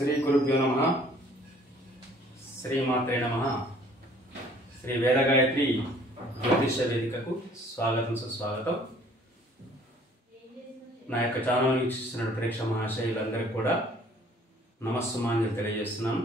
శ్రీ గురుభ్యో నమః. శ్రీమాత్రే నమః. శ్రీ వేదగాయత్రి జ్యోతిష వేదికకు స్వాగతం, సుస్వాగతం. నా యొక్క ఛానల్ వీక్షిస్తున్న ప్రేక్షక మహాశయులందరికీ కూడా నమస్సుమాంజలి తెలియజేస్తున్నాను.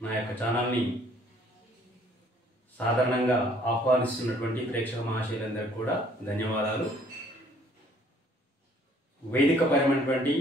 నా యొక్క ఛానల్ని సాధారణంగా ఆహ్వానిస్తున్నటువంటి ప్రేక్షక మహాశయులందరికీ కూడా ధన్యవాదాలు. వేదిక పరమైనటువంటి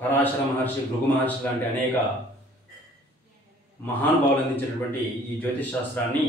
పరాశర మహర్షి, భృగు మహర్షి లాంటి అనేక మహానుభావులు అందించినటువంటి ఈ జ్యోతిష్ శాస్త్రాన్ని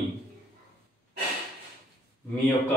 మీ యొక్క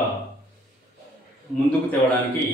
ముందుకు తేవడానికి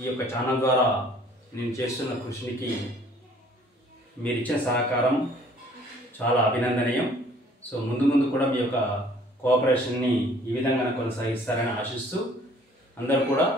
ఈ యొక్క ఛానల్ ద్వారా నేను చేస్తున్న కృషికి మీరు ఇచ్చిన సహకారం చాలా అభినందనీయం. సో ముందు కూడా మీ యొక్క కోఆపరేషన్ని ఈ విధంగా కొనసాగిస్తారని ఆశిస్తూ అందరూ కూడా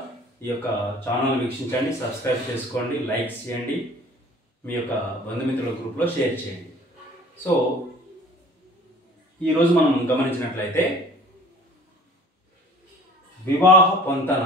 ఈ యొక్క ఛానల్ వీక్షించండి, సబ్స్క్రైబ్ చేసుకోండి, లైక్స్ చేయండి, మీ యొక్క బంధుమిత్రుల గ్రూప్లో షేర్ చేయండి. సో ఈరోజు మనం గమనించినట్లయితే వివాహ పొంతన,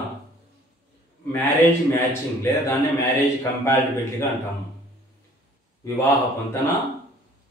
మ్యారేజ్ మ్యాచింగ్ లేదా దాన్నే మ్యారేజ్ కంపాటిబిలిటీగా అంటాము. వివాహ పొంతన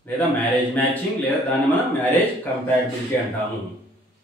లేదా మ్యారేజ్ మ్యాచింగ్ లేదా దాన్ని మనం మ్యారేజ్ కంపాటిబిలిటీ అంటాము.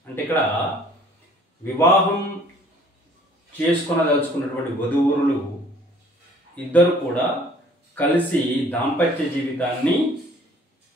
అంటే ఇక్కడ వివాహం చేసుకొనదలుచుకున్నటువంటి వధూవరులు ఇద్దరు కూడా కలిసి దాంపత్య జీవితాన్ని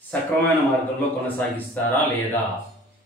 సక్రమమైన మార్గంలో కొనసాగిస్తారా లేదా,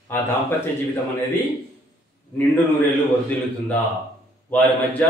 ఆ దాంపత్య జీవితం అనేది నిండు నూరేళ్ళు వర్ధిల్లుతుందా, వారి మధ్య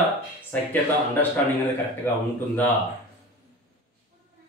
సఖ్యత, అండర్స్టాండింగ్ అనేది కరెక్ట్గా ఉంటుందా,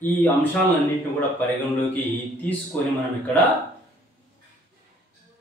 ఈ అంశాలన్నింటినీ కూడా పరిగణలోకి తీసుకొని మనం ఇక్కడ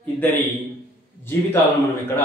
ఇద్దరి జీవితాలను మనం ఇక్కడ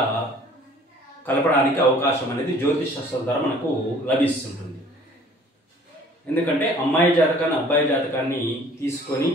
కలపడానికి అవకాశం అనేది జ్యోతిష్ శాస్త్రం ద్వారా మనకు లభిస్తుంటుంది. ఎందుకంటే అమ్మాయి జాతకాన్ని, అబ్బాయి జాతకాన్ని తీసుకొని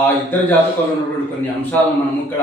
ఆ ఇద్దరు జాతకాల్లో ఉన్నటువంటి కొన్ని అంశాలను మనం ఇక్కడ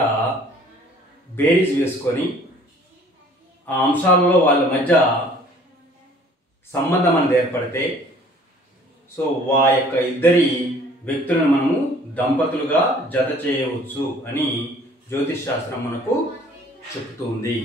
బేరీజ్ వేసుకొని ఆ అంశాలలో వాళ్ళ మధ్య సంబంధం అనేది ఏర్పడితే సో యొక్క ఇద్దరి వ్యక్తులను మనము దంపతులుగా జత చేయవచ్చు అని జ్యోతిష్ శాస్త్రం మనకు చెప్తుంది.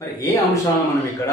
మరి ఏ అంశాలను మనం ఇక్కడ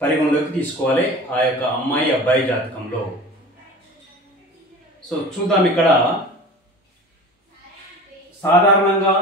పరిగణలోకి తీసుకోవాలి ఆ యొక్క అమ్మాయి అబ్బాయి జాతకంలో? సో చూద్దాం. ఇక్కడ సాధారణంగా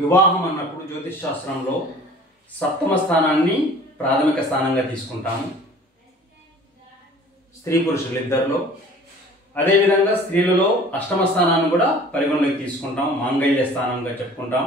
వివాహం అన్నప్పుడు జ్యోతిష్ శాస్త్రంలో సప్తమ స్థానాన్ని ప్రాథమిక స్థానంగా తీసుకుంటాము స్త్రీ పురుషులు ఇద్దరిలో. అదేవిధంగా స్త్రీలలో అష్టమ స్థానాన్ని కూడా పరిగణలోకి తీసుకుంటాం, మాంగళ్య స్థానంగా చెప్పుకుంటాం.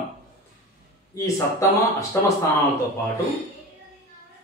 ఈ సప్తమ అష్టమ స్థానాలతో పాటు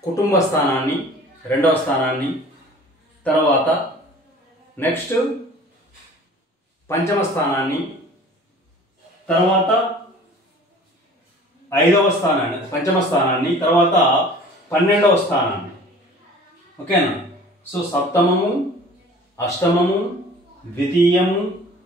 కుటుంబ స్థానాన్ని, రెండవ స్థానాన్ని, తర్వాత నెక్స్ట్ పంచమ స్థానాన్ని, తర్వాత ఐదవ స్థానాన్ని, పంచమ స్థానాన్ని, తర్వాత 12వ స్థానాన్ని. ఓకేనా? సో సప్తమము, అష్టమము, ద్వితీయము,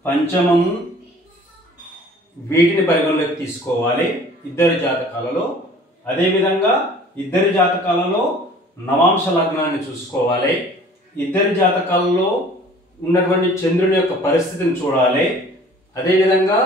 పంచమము వీటిని పరిగణలోకి తీసుకోవాలి ఇద్దరి జాతకాలలో. అదేవిధంగా ఇద్దరి జాతకాలలో నవాంశ లగ్నాన్ని చూసుకోవాలి. ఇద్దరి జాతకాలలో ఉన్నటువంటి చంద్రుని యొక్క పరిస్థితిని చూడాలి. అదేవిధంగా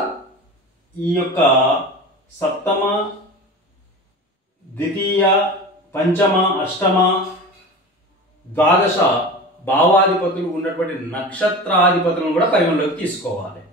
ఈ యొక్క సప్తమ, ద్వితీయ, పంచమ, అష్టమ, ద్వాదశ భావాధిపతులు ఉన్నటువంటి నక్షత్రాధిపతులను కూడా పరిగణలోకి తీసుకోవాలి.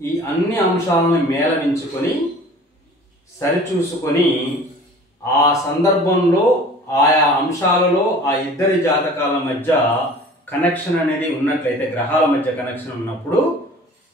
ఈ అన్ని అంశాలను మేళవించుకొని సరిచూసుకొని ఆ సందర్భంలో ఆయా అంశాలలో ఆ ఇద్దరి జాతకాల మధ్య కనెక్షన్ అనేది ఉన్నట్లయితే, గ్రహాల మధ్య కనెక్షన్ ఉన్నప్పుడు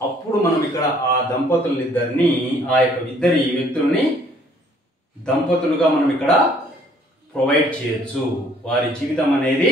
అప్పుడు మనం ఇక్కడ ఆ దంపతులిద్దరిని, ఆ యొక్క ఇద్దరి వ్యక్తుల్ని దంపతులుగా మనం ఇక్కడ ప్రొవైడ్ చేయొచ్చు. వారి జీవితం అనేది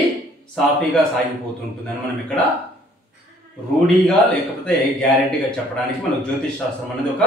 సాఫీగా సాగిపోతుంటుందని మనం ఇక్కడ రూఢీగా లేకపోతే గ్యారెంటీగా చెప్పడానికి మనకు జ్యోతిష్ శాస్త్రం అనేది ఒక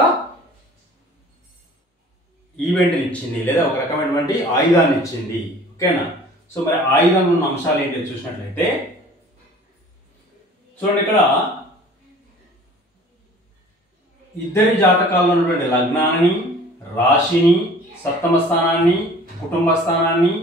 ఈవెంట్ని ఇచ్చింది లేదా ఒక రకమైనటువంటి ఆయుధాన్ని ఇచ్చింది. ఓకేనా? సో మరి ఆయుధంలో ఉన్న అంశాలు ఏంటి చూసినట్లయితే చూడండి, ఇక్కడ ఇద్దరి జాతకాల్లో ఉన్నటువంటి లగ్నాన్ని, రాశిని, సప్తమ స్థానాన్ని, కుటుంబ స్థానాన్ని,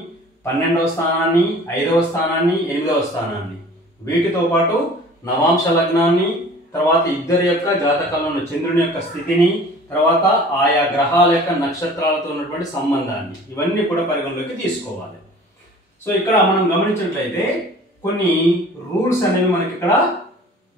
12వ స్థానాన్ని, 5వ స్థానాన్ని, 8వ స్థానాన్ని, వీటితో పాటు నవాంశ లగ్నాన్ని, తర్వాత ఇద్దరి యొక్క జాతకాల్లో ఉన్న చంద్రుని యొక్క స్థితిని, తర్వాత ఆయా గ్రహాల యొక్క నక్షత్రాలతో ఉన్నటువంటి సంబంధాన్ని, ఇవన్నీ కూడా పరిగణలోకి తీసుకోవాలి. సో ఇక్కడ మనం గమనించినట్లయితే కొన్ని రూల్స్ అనేవి మనకి ఇక్కడ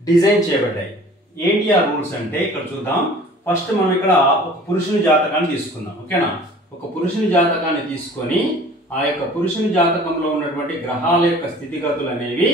డిజైన్ చేయబడ్డాయి. ఏంటి ఆ రూల్స్ అంటే ఇక్కడ చూద్దాం. ఫస్ట్ మనం ఇక్కడ ఒక పురుషుని జాతకాన్ని తీసుకుందాం. ఓకేనా? ఒక పురుషుని జాతకాన్ని తీసుకొని ఆ యొక్క పురుషుని జాతకంలో ఉన్నటువంటి గ్రహాల యొక్క స్థితిగతులు అనేవి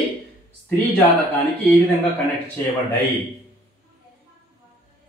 స్త్రీ జాతకానికి ఏ విధంగా కనెక్ట్ చేయబడ్డాయి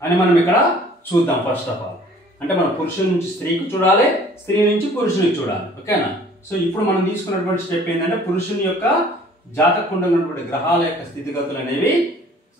అని మనం ఇక్కడ చూద్దాం. ఫస్ట్ ఆఫ్ ఆల్ అంటే మనం పురుషుని నుంచి స్త్రీకి చూడాలి, స్త్రీ నుంచి పురుషునికి చూడాలి. ఓకేనా? సో ఇప్పుడు మనం తీసుకున్నటువంటి స్టెప్ ఏంటంటే పురుషుని యొక్క జాతకంలో ఉన్నటువంటి గ్రహాల యొక్క స్థితిగతులు అనేవి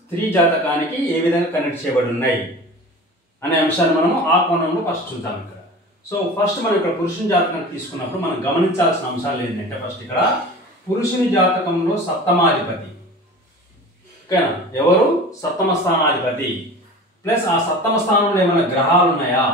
స్త్రీ జాతకానికి ఏ విధంగా కనెక్ట్ చేయబడి ఉన్నాయి అనే అంశాన్ని మనము ఆ కోణంలో ఫస్ట్ చూద్దాం ఇక్కడ. సో ఫస్ట్ మనం ఇక్కడ పురుషుని జాతకాన్ని తీసుకున్నప్పుడు మనం గమనించాల్సిన అంశాలు ఏంటంటే ఫస్ట్ ఇక్కడ పురుషుని జాతకంలో సప్తమాధిపతి. ఓకేనా? ఎవరు? సప్తమ స్థానాధిపతి. ప్లస్ ఆ సప్తమ స్థానంలో ఏమైనా గ్రహాలు ఉన్నాయా,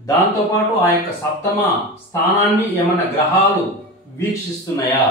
దాంతోపాటు ఆ యొక్క సప్తమ స్థానాన్ని ఏమైనా గ్రహాలు వీక్షిస్తున్నాయా,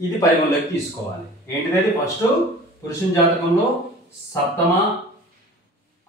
ఇది పరిగణలోకి తీసుకోవాలి. ఏంటిది? ఫస్ట్ పురుషుని జాతకంలో సప్తమ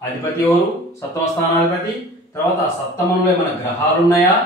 అధిపతి ఎవరు? సప్తమ స్థానాధిపతి. తర్వాత ఆ సప్తమంలో ఏమైనా గ్రహాలు ఉన్నాయా,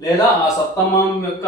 లేదా ఆ సప్తమం యొక్క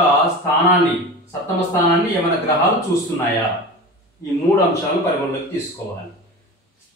సప్తమ స్థానాన్ని ఏమైనా గ్రహాలు చూస్తున్నాయా, ఈ మూడు అంశాలు పరిగణలోకి తీసుకోవాలి.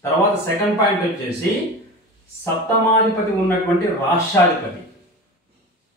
తర్వాత సెకండ్ పాయింట్ వచ్చేసి సప్తమాధిపతి ఉన్నటువంటి రాష్ట్రాధిపతి.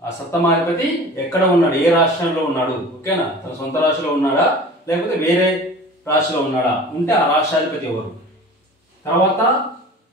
ఆ సప్తమాధిపతి ఎక్కడ ఉన్నాడు, ఏ రాష్ట్రంలో ఉన్నాడు? ఓకేనా? తన సొంత రాశిలో ఉన్నాడా, లేకపోతే వేరే రాశిలో ఉన్నాడా, ఉంటే ఆ రాష్ట్రాధిపతి ఎవరు? తర్వాత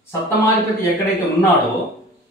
సప్తమాధిపతి ఎక్కడైతే ఉన్నాడో,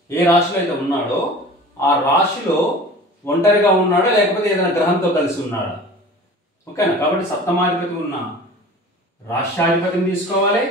ఏ రాశిలో అయితే ఉన్నాడో ఆ రాశిలో ఒంటరిగా ఉన్నాడా, లేకపోతే ఏదైనా గ్రహంతో కలిసి ఉన్నాడా? ఓకేనా? కాబట్టి సప్తమాధిపతి ఉన్న రాష్ట్రాధిపతిని తీసుకోవాలి,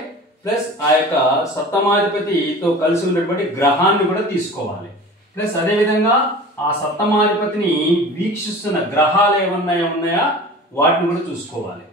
ప్లస్ ఆ యొక్క సప్తమాధిపతితో కలిసి ఉన్నటువంటి గ్రహాన్ని కూడా తీసుకోవాలి. ప్లస్ అదేవిధంగా ఆ సప్తమాధిపతిని వీక్షిస్తున్న గ్రహాలు ఉన్నాయా వాటిని కూడా చూసుకోవాలి.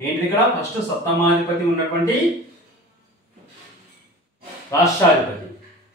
ఏంటిది ఇక్కడ? ఫస్ట్ సప్తమాధిపతి ఉన్నటువంటి రాష్ట్రాధిపతి,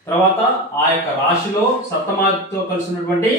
తర్వాత ఆ యొక్క రాశిలో సప్తమాధిపతితో కలిసి ఉన్నటువంటి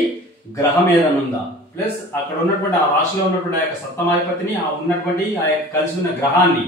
గ్రహం ఏదైనా ఉందా, ప్లస్ అక్కడ ఉన్నటువంటి ఆ రాశిలో ఉన్నటువంటి ఆ యొక్క సప్తమాధిపతిని ఉన్నటువంటి ఆ యొక్క కలిసి ఉన్న గ్రహాన్ని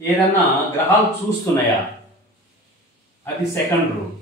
ఏదన్నా గ్రహాలు చూస్తున్నాయా, అది సెకండ్ రూల్.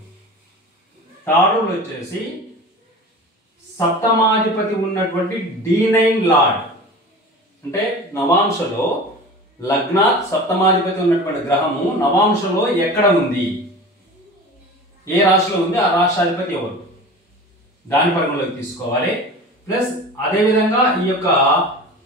థర్డ్ రూల్ వచ్చేసి సప్తమాధిపతి ఉన్నటువంటి D9 లార్డ్, అంటే నవాంశలో లగ్నాత్ సప్తమాధిపతి ఉన్నటువంటి గ్రహము నవాంశలో ఎక్కడ ఉంది, ఏ రాశిలో ఉంది, ఆ రాష్ట్రాధిపతి ఎవరు, దాని పరిగణలోకి తీసుకోవాలి. ప్లస్ అదేవిధంగా ఈ యొక్క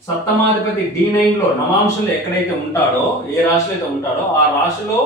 సప్తమాధిపతి D9 లో నవాంశలో ఎక్కడైతే ఉంటాడో, ఏ రాశిలో అయితే ఉంటాడో ఆ రాశిలో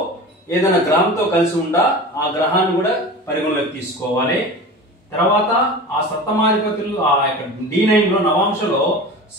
ఏదైనా గ్రహంతో కలిసి ఉందా, ఆ గ్రహాన్ని కూడా పరిగణలోకి తీసుకోవాలి. తర్వాత ఆ సప్తమాధిపతులు ఆ యొక్క D9 లో నవాంశలో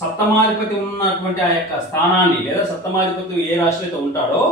సప్తమాధిపతి ఉన్నటువంటి ఆ యొక్క స్థానాన్ని, లేదా సప్తమాధిపతి ఏ రాశిలో అయితే ఉంటాడో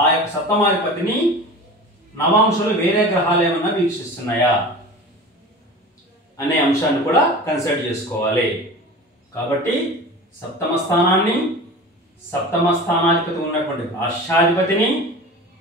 ఆ యొక్క సప్తమాధిపతిని నవాంశలో వేరే గ్రహాలు ఏమన్నా వీక్షిస్తున్నాయా అనే అంశాన్ని కూడా కన్సిడర్ చేసుకోవాలి. కాబట్టి సప్తమ స్థానాన్ని, సప్తమ స్థానాధిపతి ఉన్నటువంటి రాష్ట్రాధిపతిని,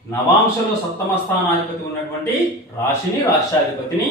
నవాంశలో సప్తమ స్థానాధిపతి ఉన్నటువంటి రాశిని, రాష్ట్రాధిపతిని,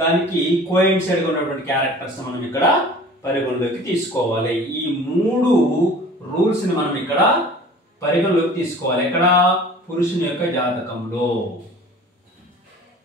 దానికి కోయిన్సైడ్ గా ఉన్నటువంటి క్యారెక్టర్స్ మనం ఇక్కడ పరిగణలోకి తీసుకోవాలి. ఈ మూడు రూల్స్ ని మనం ఇక్కడ పరిగణలోకి తీసుకోవాలి. ఎక్కడ? పురుషుని యొక్క జాతకంలో.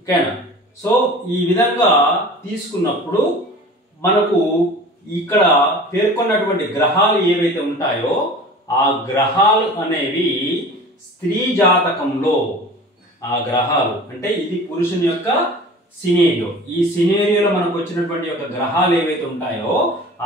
ఓకేనా? సో ఈ విధంగా తీసుకున్నప్పుడు మనకు ఇక్కడ పేర్కొన్నటువంటి గ్రహాలు ఏవైతే ఉంటాయో ఆ గ్రహాలు అనేవి స్త్రీ జాతకంలో, ఆ గ్రహాలు అంటే ఇది పురుషుని యొక్క సినేరియో. ఈ సినేరియోలో మనకు వచ్చినటువంటి యొక్క గ్రహాలు ఏవైతే ఉంటాయో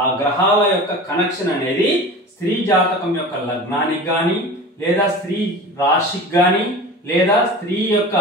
ఆ గ్రహాల యొక్క కనెక్షన్ అనేది స్త్రీ జాతకం యొక్క లగ్నానికి కానీ, లేదా స్త్రీ రాశికి కానీ, లేదా స్త్రీ యొక్క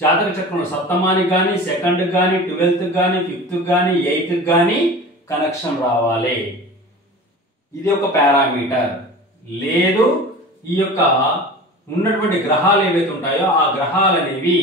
జాతక చక్రంలో సప్తమానికి కానీ, సెకండ్ కానీ, 12th కానీ, 5th కానీ, 8th కానీ కనెక్షన్ రావాలి. ఇది ఒక పారామీటర్. లేదు ఈ యొక్క ఉన్నటువంటి గ్రహాలు ఏవైతే ఉంటాయో ఆ గ్రహాలు అనేవి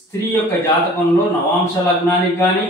స్త్రీ యొక్క జాతకంలో నవాంశ లగ్నానికి కానీ,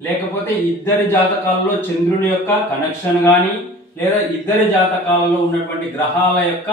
లేకపోతే ఇద్దరి జాతకాలలో చంద్రుని యొక్క కనెక్షన్ కానీ, లేదా ఇద్దరి జాతకాలలో ఉన్నటువంటి గ్రహాల యొక్క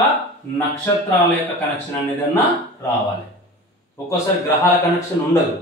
నక్షత్రాల యొక్క కనెక్షన్ అనేది రావాలి. ఒక్కోసారి గ్రహాల కనెక్షన్ ఉండదు,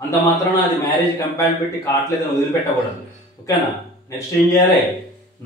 అంత మాత్రాన అది మ్యారేజ్ కంపాటిబిలిటీ కావట్లేదని వదిలిపెట్టకూడదు. ఓకేనా? నెక్స్ట్ ఏం చేయాలి?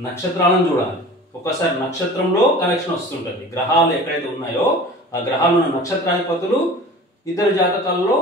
నక్షత్రాలను చూడాలి. ఒక్కోసారి నక్షత్రంలో కనెక్షన్ వస్తుంటుంది. గ్రహాలు ఎక్కడైతే ఉన్నాయో ఆ గ్రహాలు ఉన్న నక్షత్రాధిపతులు ఇద్దరు జాతకాల్లో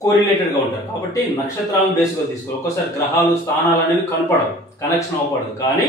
కోరిలేటెడ్ గా ఉంటారు. కాబట్టి నక్షత్రాలను బేస్గా తీసుకోవాలి. ఒక్కోసారి గ్రహాలు స్థానాలు అనేవి కనపడవు, కనెక్షన్ అవ్వకూడదు. కానీ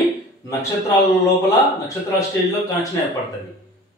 నక్షత్రాల లోపల నక్షత్రాల స్టేజ్లో కనెక్షన్ ఏర్పడుతుంది.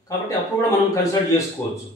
కాబట్టి అప్పుడు కూడా మనం కన్సల్ట్ చేసుకోవచ్చు.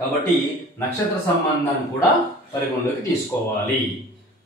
కాబట్టి నక్షత్ర సంబంధాన్ని కూడా పరిగణలోకి తీసుకోవాలి.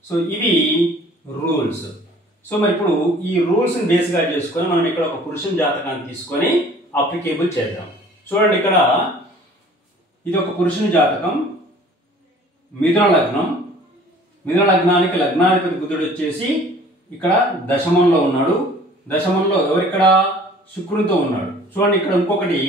సో ఇవి రూల్స్. సో మరి ఇప్పుడు ఈ రూల్స్ని బేస్గా చేసుకొని మనం ఇక్కడ ఒక పురుషుని జాతకాన్ని తీసుకొని అప్లికేబుల్ చేద్దాం. చూడండి, ఇక్కడ ఇది ఒక పురుషుని జాతకం, మిథున లగ్నం. మిథున లగ్నానికి లగ్నాధిపతి బుధుడు వచ్చేసి ఇక్కడ దశమంలో ఉన్నాడు. దశమంలో ఎవరిక్కడ? శుక్రునితో ఉన్నాడు. చూడండి, ఇక్కడ ఇంకొకటి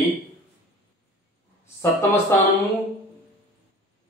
సప్తమ స్థానము,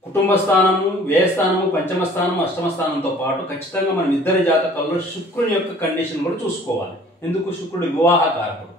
కుటుంబ స్థానము, వ్యయస్థానము, పంచమ స్థానము, అష్టమ స్థానంతో పాటు ఖచ్చితంగా మనం ఇద్దరి జాతకాల్లో శుక్రుని యొక్క కండిషన్ కూడా చూసుకోవాలి. ఎందుకు? శుక్రుడు వివాహ కారకుడు,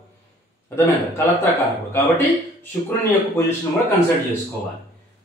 అర్థమైందా? కలత్ర కారకుడు. కాబట్టి శుక్రుని యొక్క పొజిషన్ కూడా కన్సిడర్ చేసుకోవాలి.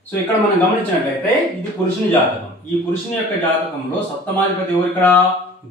సో ఇక్కడ మనం గమనించినట్లయితే ఇది పురుషుని జాతకం. ఈ పురుషుని యొక్క జాతకంలో సప్తమాధిపతి ఎవరు? ఇక్కడ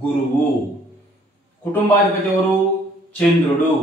గురువు. కుటుంబాధిపతి ఎవరు? చంద్రుడు.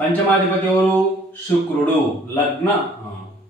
పంచమాధిపతి ఎవరు? శుక్రుడు.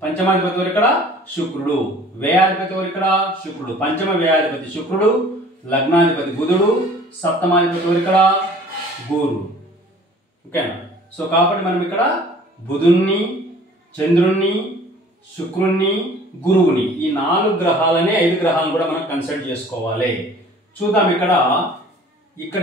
పంచమాధిపతి ఎవరు? ఇక్కడ శుక్రుడు. వ్యయాధిపతి ఎవరు? ఇక్కడ శుక్రుడు. పంచమ వ్యయాధిపతి శుక్రుడు, లగ్నాధిపతి బుధుడు, సప్తమాధిపతి ఎవరు? ఇక్కడ గురువు. ఓకేనా? సో కాబట్టి మనం ఇక్కడ బుధుణ్ణి, చంద్రుణ్ణి, శుక్రుణ్ణి, గురువుని, ఈ 4 గ్రహాలని 5 గ్రహాలను కూడా మనం కన్సిడర్ చేసుకోవాలి. చూద్దాం, ఇక్కడ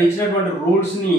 ఇచ్చినటువంటి రూల్స్ని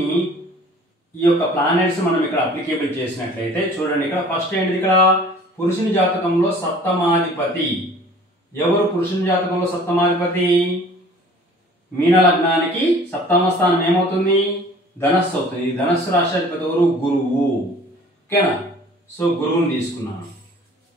ఈ యొక్క ప్లానెట్స్ మనం ఇక్కడ అప్లికేబుల్ చేసినట్లయితే చూడండి, ఇక్కడ ఫస్ట్ ఏంటిది? ఇక్కడ పురుషుని జాతకంలో సప్తమాధిపతి ఎవరు? పురుషుని జాతకంలో సప్తమాధిపతి మీన లగ్నానికి సప్తమ స్థానం ఏమవుతుంది? ధనస్సు అవుతుంది. ధనస్సు రాష్ట్రాధిపతి ఎవరు? గురువు. ఓకేనా? సో గురువుని తీసుకున్నాను.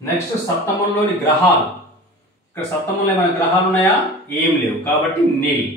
నెక్స్ట్ సప్తమంలోని గ్రహాలు. ఇక్కడ సప్తమంలో ఏమైనా గ్రహాలు ఉన్నాయా? ఏం లేవు. కాబట్టి నిల్,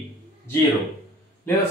0. లేదా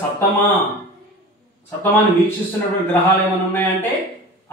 సప్తమాన్ని వీక్షిస్తున్నటువంటి గ్రహాలు ఏమైనా ఉన్నాయంటే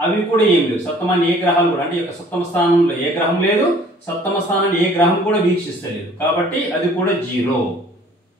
అవి కూడా ఏం లేవు. సప్తమాన్ని ఏ గ్రహాలు కూడా, అంటే యొక్క సప్తమ స్థానంలో ఏ గ్రహం లేదు, సప్తమ స్థానాన్ని ఏ గ్రహం కూడా వీక్షిస్తలేదు. కాబట్టి అది కూడా 0.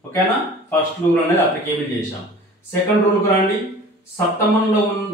ఓకేనా? ఫస్ట్ రూల్ అనేది అప్లికేబుల్ చేశాం. సెకండ్ రూల్కి రండి.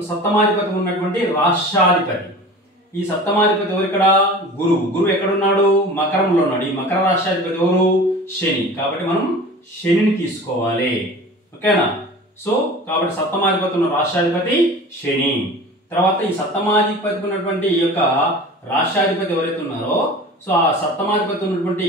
సప్తమాధిపతి ఉన్నటువంటి రాష్ట్రాధిపతి. ఈ సప్తమాధిపతి ఎవరు? ఇక్కడ గురువు. గురువు ఎక్కడున్నాడు? మకరంలో ఉన్నాడు. ఈ మకర రాష్ట్రాధిపతి ఎవరు? శని. కాబట్టి మనం శనిని తీసుకోవాలి. ఓకేనా? సో కాబట్టి సప్తమాధిపతి ఉన్న రాష్ట్రాధిపతి శని. తర్వాత ఈ సప్తమాధిపతి ఉన్నటువంటి ఈ యొక్క రాష్ట్రాధిపతి ఎవరైతే ఉన్నారో, సో ఆ సప్తమాధిపతి ఉన్నటువంటి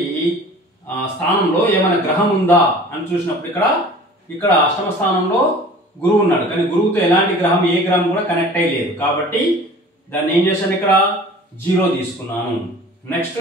స్థానంలో ఏమైనా గ్రహం ఉందా అని చూసినప్పుడు ఇక్కడ అష్టమ స్థానంలో గురువు ఉన్నాడు. కానీ గురువుతో ఎలాంటి గ్రహం, ఏ గ్రహం కూడా కనెక్ట్ అయ్యలేదు. కాబట్టి దాన్ని ఏం చేశాను? ఇక్కడ 0 తీసుకున్నాను. నెక్స్ట్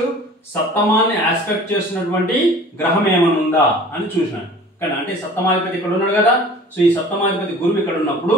సప్తమాన్ని ఆస్పెక్ట్ చేస్తున్నటువంటి గ్రహం ఏమైనా ఉందా అని చూసినాను. కానీ అంటే సప్తమాధిపతి ఇక్కడ ఉన్నాడు కదా. సో ఈ సప్తమాధిపతి గురువు ఇక్కడ ఉన్నప్పుడు,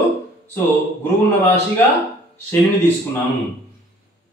సో గురువు ఉన్న రాశిగా శనిని తీసుకున్నాను.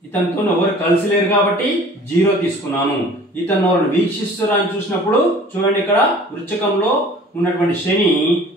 ఇతనితో ఎవరు కలిసి లేరు కాబట్టి 0 తీసుకున్నాను. ఇతను ఎవరిని వీక్షిస్తున్నా అని చూసినప్పుడు చూడండి, ఇక్కడ వృశ్చికంలో ఉన్నటువంటి శని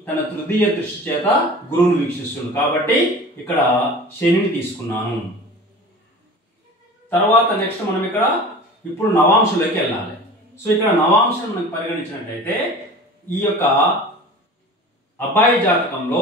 తన తృతీయ దృష్టి చేత గురువును వీక్షిస్తుంది. కాబట్టి ఇక్కడ శనిని తీసుకున్నాను. తర్వాత నెక్స్ట్ మనం ఇప్పుడు నవాంశంలోకి వెళ్ళాలి. సో ఇక్కడ నవాంశం మనకు పరిగణించినట్టయితే ఈ యొక్క అబ్బాయి జాతకంలో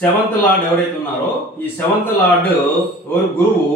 7th లార్డ్ ఎవరైతే ఉన్నారో, ఈ 7th లార్డ్ ఎవరు? గురువు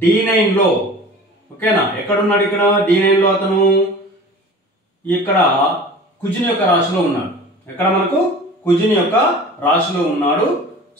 D9 లో. ఓకేనా? ఎక్కడున్నాడు? ఇక్కడ D9 లో అతను ఇక్కడ కుజుని యొక్క రాశిలో ఉన్నాడు. ఎక్కడ మనకు? కుజుని యొక్క రాశిలో ఉన్నాడు.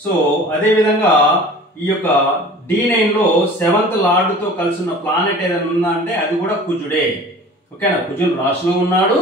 సో అదే విధంగా ఈ యొక్క D9 లో 7th లార్డ్ తో కలిసి ఉన్న ప్లానెట్ ఏదైనా ఉందా అంటే అది కూడా కుజుడే. ఓకేనా? కుజుని రాశిలో ఉన్నాడు,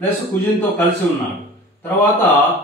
ప్లస్ కుజునితో కలిసి ఉన్నాడు. తర్వాత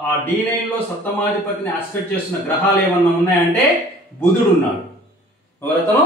ఆ D9 లో సప్తమాధిపతిని ఆస్పెక్ట్ చేస్తున్న గ్రహాలు ఏమన్నా ఉన్నాయంటే బుధుడు ఉన్నాడు. ఎవరతను?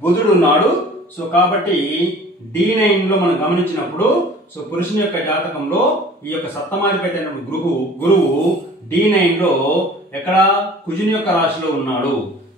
బుధుడు ఉన్నాడు. సో కాబట్టి D9 లో మనం గమనించినప్పుడు, సో పురుషుని యొక్క జాతకంలో ఈ యొక్క సప్తమాధిపతి అయిన గురువు D9 లో ఎక్కడ? కుజుని యొక్క రాశిలో ఉన్నాడు.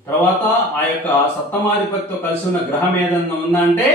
తర్వాత ఆ యొక్క సప్తమాధిపతితో కలిసి ఉన్న గ్రహం ఏదన్నా ఉందా అంటే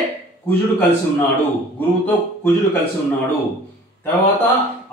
కుజుడు కలిసి ఉన్నాడు. గురువుతో కుజుడు కలిసి ఉన్నాడు. తర్వాత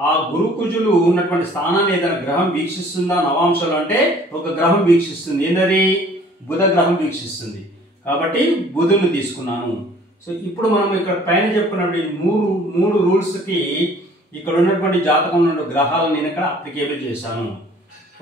ఆ గురు కుజులు ఉన్నటువంటి స్థానాన్ని ఏదైనా గ్రహం వీక్షిస్తుందా నవాంశంలో అంటే ఒక గ్రహం వీక్షిస్తుంది. ఏంటది? బుధ గ్రహం వీక్షిస్తుంది. కాబట్టి బుధుని తీసుకున్నాను. సో ఇప్పుడు మనం ఇక్కడ పైన చెప్పుకున్నటువంటి మూడు రూల్స్ కి ఇక్కడ ఉన్నటువంటి జాతకంలో ఉన్న గ్రహాలను నేను ఇక్కడ అప్లికేబుల్ చేశాను.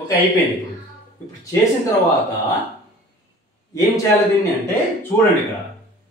ఓకే, అయిపోయింది. ఇప్పుడు చేసిన తర్వాత ఏం చేయాలి దీన్ని అంటే చూడండి, ఇక్కడ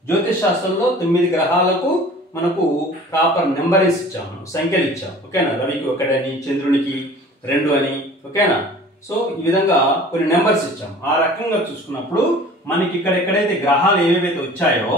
జ్యోతిష్ శాస్త్రంలో 9 గ్రహాలకు మనకు ప్రాపర్ నెంబరింగ్స్ ఇచ్చాము, సంఖ్యలు ఇచ్చాము. ఓకేనా? రవికి 1 అని, చంద్రునికి 2 అని, ఓకేనా. సో ఈ విధంగా కొన్ని నెంబర్స్ ఇచ్చాం. ఆ రకంగా చూసుకున్నప్పుడు మనకి ఇక్కడ ఎక్కడైతే గ్రహాలు ఏవేవైతే వచ్చాయో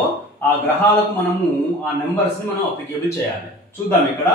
ఆ గ్రహాలకు మనము ఆ నెంబర్స్ ని మనం అప్లికేబుల్ చేయాలి. చూద్దాం. ఇక్కడ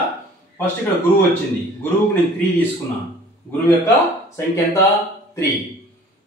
ఫస్ట్ ఇక్కడ గురువు వచ్చింది. గురువుకు నేను 3 తీసుకున్నాను. గురువు యొక్క సంఖ్య ఎంత? 3.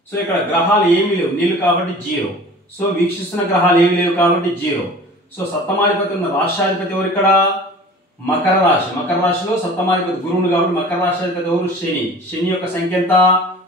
సో ఇక్కడ గ్రహాలు ఏమీ లేవు, నీళ్ళు కాబట్టి 0. సో వీక్షిస్తున్న గ్రహాలు ఏమీ లేవు కాబట్టి 0. సో సప్తమాధిపతి ఉన్న రాష్ట్రాధిపతి ఎవరు? ఇక్కడ మకర రాశి. మకర రాశిలో సప్తమాధిపతి గురువుడు కాబట్టి మకర రాష్ట్రాధిపతి ఎవరు? శని. శని యొక్క సంఖ్య ఎంత?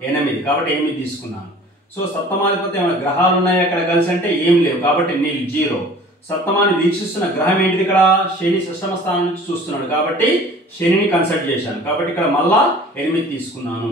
8 కాబట్టి 8 తీసుకున్నాను. సో సప్తమాధిపతి ఏమైనా గ్రహాలు ఉన్నాయి అక్కడ కలిసి అంటే ఏం లేవు కాబట్టి నీళ్ళు 0. సప్తమాన్ని వీక్షిస్తున్న గ్రహం ఏంటిది? ఇక్కడ శని షష్టమ స్థానం నుంచి చూస్తున్నాడు కాబట్టి శనిని కన్సల్ట్ చేశాను కాబట్టి ఇక్కడ మళ్ళా 8 తీసుకున్నాను.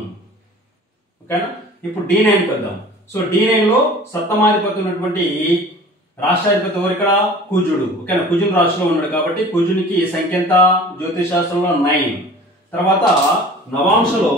ఓకేనా. ఇప్పుడు D9 వద్దాం. సో D9 లో సప్తమాధిపతి ఉన్నటువంటి రాష్ట్రాధిపతి ఎవరు? ఇక్కడ కుజుడు. ఓకేనా. కుజుడు రాశిలో ఉన్నాడు కాబట్టి కుజునికి సంఖ్య ఎంత? జ్యోతిష్ శాస్త్రంలో 9. తర్వాత నవాంశలో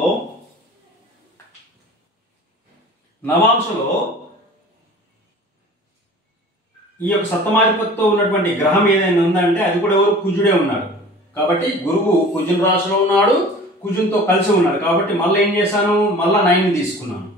ఈ యొక్క సప్తమాధిపతితో ఉన్నటువంటి గ్రహం ఏదైనా ఉందంటే అది కూడా ఎవరు? కుజుడే ఉన్నాడు. కాబట్టి గురువు కుజుని రాశిలో ఉన్నాడు, కుజునితో కలిసి ఉన్నాడు కాబట్టి మళ్ళీ ఏం చేశాను? మళ్ళా 9 తీసుకున్నాను.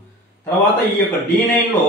తర్వాత ఈ యొక్క D9 లో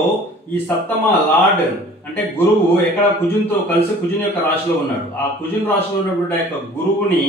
ఈ సప్తమ లార్డ్ అంటే గురువు ఎక్కడ? కుజునితో కలిసి కుజుని యొక్క రాశిలో ఉన్నాడు. ఆ కుజుని రాశిలో ఉన్నటువంటి యొక్క గురువుని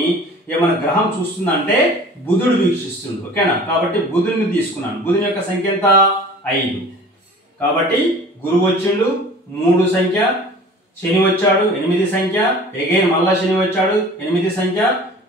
ఏమైనా గ్రహం చూస్తుందంటే బుధుడు వీక్షిస్తుంది. ఓకేనా. కాబట్టి బుధుడిని తీసుకున్నాను. బుధుని యొక్క సంఖ్య ఎంత? 5. కాబట్టి గురువు వచ్చిండు 3 సంఖ్య, శని వచ్చాడు 8 సంఖ్య, అగైన్ మళ్ళా శని వచ్చాడు 8 సంఖ్య,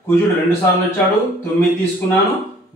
కుజుడు 2 సార్లు వచ్చాడు 9 తీసుకున్నాను,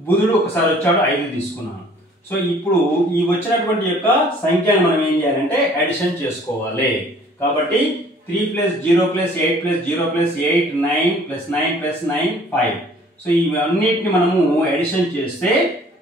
బుధుడు ఒకసారి వచ్చాడు 5 తీసుకున్నాను. సో ఇప్పుడు ఈ వచ్చినటువంటి యొక్క సంఖ్యను మనం ఏం చేయాలంటే అడిషన్ చేసుకోవాలి. కాబట్టి 3 + 0 + 8 + 0 + 8 9 + 9 + 9 5. సో ఇవన్నిటిని మనము అడిషన్ చేస్తే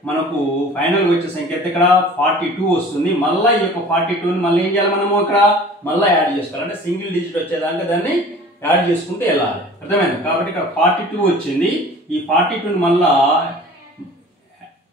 మనకు ఫైనల్ వచ్చే సంఖ్య అయితే ఇక్కడ 42 వస్తుంది. మళ్ళీ ఈ యొక్క 42ని మళ్ళీ ఏం చేయాలి? మనము ఇక్కడ మళ్ళీ యాడ్ చేసుకోవాలి. అంటే సింగిల్ డిజిట్ వచ్చేదాకా దాన్ని యాడ్ చేసుకుంటూ వెళ్ళాలి. అర్థమైంది. కాబట్టి ఇక్కడ 42 వచ్చింది. ఈ 42ని మళ్ళా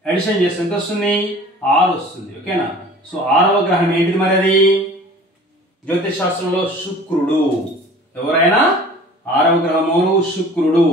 అడిషన్ చేస్తే ఎంత వస్తుంది? 6 వస్తుంది. ఓకేనా. సో 6వ గ్రహం ఏంటిది మరి? అది జ్యోతిష్ శాస్త్రంలో శుక్రుడు. ఎవరైనా 6వ గ్రహము శుక్రుడు.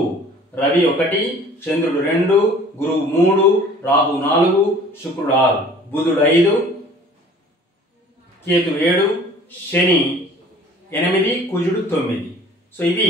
రవి 1, చంద్రుడు 2, గురువు 3, రాహు 4, శుక్రుడు 6, బుధుడు 5, కేతు 7, శని 8, కుజుడు 9. సో ఇవి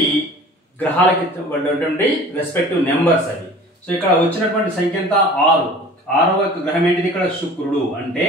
గ్రహాలకి ఇవ్వబడినటువంటి రెస్పెక్టివ్ నెంబర్స్ అవి. సో ఇక్కడ వచ్చినటువంటి సంఖ్య ఎంత? 6. 6వ గ్రహం ఏంటిది? ఇక్కడ శుక్రుడు. అంటే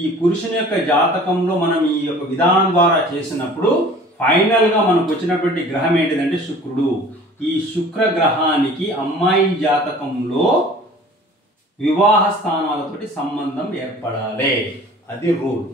ఈ పురుషుని యొక్క జాతకంలో మనం ఈ యొక్క విధానం ద్వారా చేసినప్పుడు ఫైనల్ గా మనకు వచ్చినటువంటి గ్రహం ఏంటిదంటే శుక్రుడు. ఈ శుక్ర గ్రహానికి అమ్మాయి జాతకంలో వివాహ స్థానాలతోటి సంబంధం ఏర్పడాలి. అది రూల్.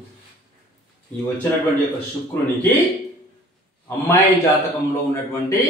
ఈ వచ్చినటువంటి యొక్క శుక్రునికి అమ్మాయి జాతకంలో ఉన్నటువంటి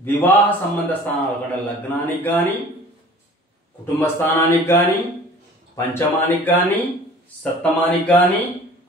వివాహ సంబంధ స్థానాలు అక్కడ లగ్నానికి కానీ, కుటుంబ స్థానానికి కానీ, పంచమానికి కానీ, సప్తమానికి కానీ,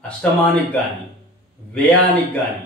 అష్టమానికి కానీ, వ్యయానికి కానీ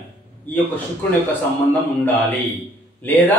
ఈ యొక్క శుక్రుని యొక్క సంబంధం ఉండాలి. లేదా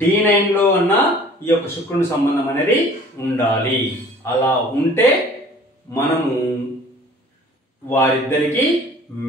D9 లో ఉన్న ఈ యొక్క శుక్రుని సంబంధం అనేది ఉండాలి. అలా ఉంటే మనము వారిద్దరికి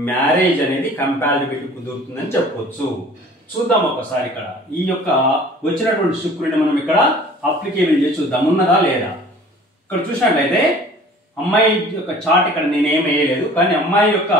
మ్యారేజ్ అనేది కంపాటిబిలిటీ కుదురుతుందని చెప్పొచ్చు. చూద్దాం ఒకసారి ఇక్కడ ఈ యొక్క వచ్చినటువంటి శుక్రుని మనం ఇక్కడ అప్లికేబుల్ చేసి చూద్దాం ఉన్నదా లేదా. ఇక్కడ చూసినట్లయితే అమ్మాయి యొక్క చార్ట్ ఇక్కడ నేనేం వేయలేదు, కానీ అమ్మాయి యొక్క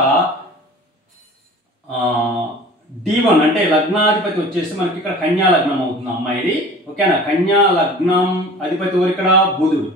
D1 అంటే లగ్నాధిపతి వచ్చేసి మనకి ఇక్కడ కన్యా లగ్నం అవుతుంది అమ్మాయిది. ఓకేనా. కన్యా లగ్నం అధిపతి ఎవరు? ఇక్కడ బుధుడు.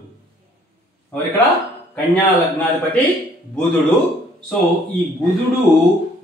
ఎవరు? ఇక్కడ కన్యా లగ్నాధిపతి బుధుడు. సో ఈ బుధుడు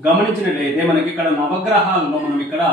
గమనించినట్లయితే మనకి ఇక్కడ నవగ్రహాల్లో మనం ఇక్కడ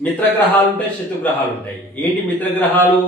మిత్రగ్రహాలు ఉంటాయి, శత్రుగ్రహాలు ఉంటాయి. ఏంటి మిత్రగ్రహాలు?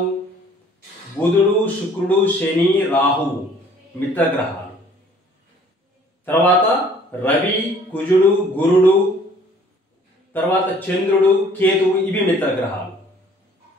బుధుడు, శుక్రుడు, శని, రాహు మిత్రగ్రహాలు. తర్వాత రవి, కుజుడు, గురుడు, తర్వాత చంద్రుడు, కేతువు ఇవి మిత్రగ్రహాలు.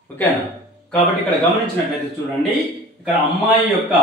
ఓకేనా. కాబట్టి ఇక్కడ గమనించినట్లయితే చూడండి, ఇక్కడ అమ్మాయి యొక్క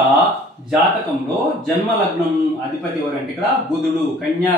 జాతకంలో జన్మ లగ్నం అధిపతి ఎవరంటే ఇక్కడ బుధుడు. కన్యా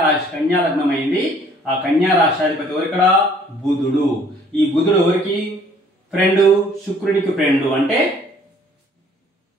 లగ్నం అయింది. ఆ కన్యా రాష్ట్రాధిపతి ఎవరు? ఇక్కడ బుధుడు. ఈ బుధుడు ఎవరికి ఫ్రెండ్? శుక్రుడికి ఫ్రెండ్. అంటే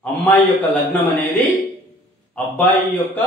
అమ్మాయి యొక్క లగ్నం అనేది అబ్బాయి యొక్క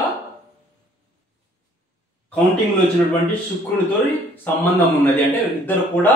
కౌంటింగ్ లో వచ్చినటువంటి శుక్రుడితో సంబంధం ఉన్నది. అంటే ఇద్దరు కూడా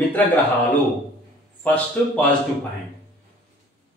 మిత్రగ్రహాలు. First positive point.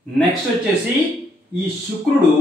నెక్స్ట్ వచ్చేసి ఈ శుక్రుడు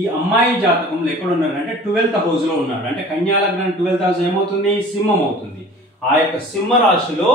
ఈ అమ్మాయి జాతకంలో ఎక్కడ ఉన్నాడు అంటే 12th హౌస్ లో ఉన్నాడు. అంటే కన్యా లగ్నం 12th హౌస్ ఏమవుతుంది? సింహం అవుతుంది. ఆ యొక్క సింహ రాశిలో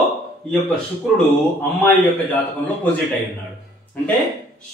ఈ యొక్క శుక్రుడు అమ్మాయి యొక్క జాతకంలో పొజిట్ అయి ఉన్నాడు. అంటే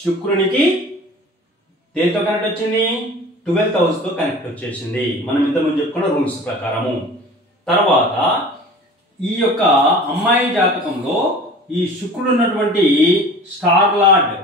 శుక్రునికి దేనితో కనెక్ట్ వచ్చింది? 12th హౌస్ తో కనెక్ట్ వచ్చేసింది. మనం ఇంతకుముందు చెప్పుకున్న రూల్స్ ప్రకారము. తర్వాత ఈ యొక్క అమ్మాయి జాతకంలో ఈ శుక్రుడు ఉన్నటువంటి స్టార్ లార్డ్,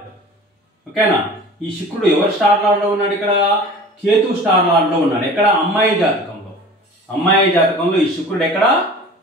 ఓకేనా? ఈ శుక్రుడు ఎవరు స్టార్ లార్డ్ లో ఉన్నాడు? ఇక్కడ కేతు స్టార్ లార్డ్ లో ఉన్నాడు. ఎక్కడ? అమ్మాయి జాతకంలో. అమ్మాయి జాతకంలో ఈ శుక్రుడు ఎక్కడ?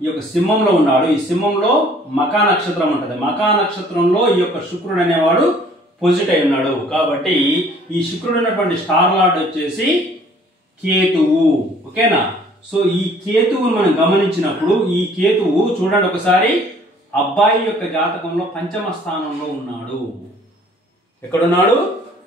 ఈ యొక్క సింహంలో ఉన్నాడు. ఈ సింహంలో మకా నక్షత్రం ఉంటుంది. మకా నక్షత్రంలో ఈ యొక్క శుక్రుడు అనేవాడు పొజిట్ అయి ఉన్నాడు. కాబట్టి ఈ శుక్రుడు ఉన్నటువంటి స్టార్ లార్డ్ వచ్చేసి కేతువు, ఓకేనా? సో ఈ కేతువును మనం గమనించినప్పుడు ఈ కేతువు చూడండి ఒకసారి అబ్బాయి యొక్క జాతకంలో పంచమ స్థానంలో ఉన్నాడు. ఎక్కడున్నాడు?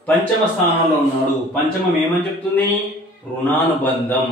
పంచమ స్థానంలో ఉన్నాడు. పంచమం ఏమని చెప్తుంది? రుణానుబంధం.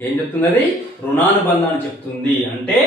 ఏం చెప్తుంది అది? రుణానుబంధాన్ని చెప్తుంది. అంటే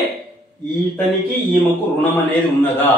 ఈతనికి ఈమెకు రుణం అనేది ఉన్నదా?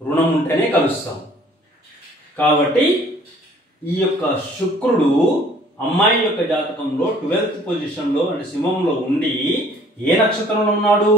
రుణం ఉంటేనే కలుస్తాం. కాబట్టి ఈ యొక్క శుక్రుడు అమ్మాయి యొక్క జాతకంలో 12th పొజిషన్లో అంటే సింహంలో ఉండి ఏ నక్షత్రంలో ఉన్నాడు?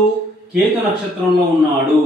కేతు నక్షత్రంలో ఉన్నాడు,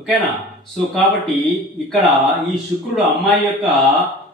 ఓకేనా? సో కాబట్టి ఇక్కడ ఈ శుక్రుడు అమ్మాయి యొక్క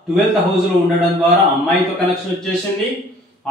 12th హౌస్ లో ఉండడం ద్వారా అమ్మాయితో కనెక్షన్ వచ్చేసింది.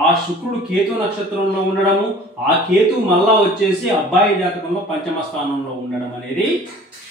ఆ శుక్రుడు కేతు నక్షత్రంలో ఉండడము, ఆ కేతు మళ్ళా వచ్చేసి అబ్బాయి జాతకంలో పంచమ స్థానంలో ఉండడం అనేది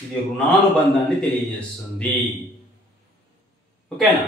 ఇది రుణానుబంధాన్ని తెలియజేస్తుంది, ఓకేనా?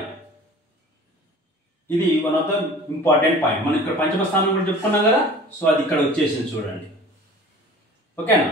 ఇది one of the important point. మనం ఇక్కడ పంచమ స్థానం కూడా చెప్పుకున్నాం కదా, సో అది ఇక్కడ వచ్చేసింది చూడండి, ఓకేనా?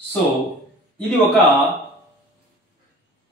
సో ఇది ఒక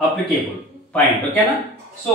అప్లికేబుల్ పాయింట్, ఓకేనా? సో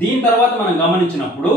దీని తర్వాత మనం గమనించినప్పుడు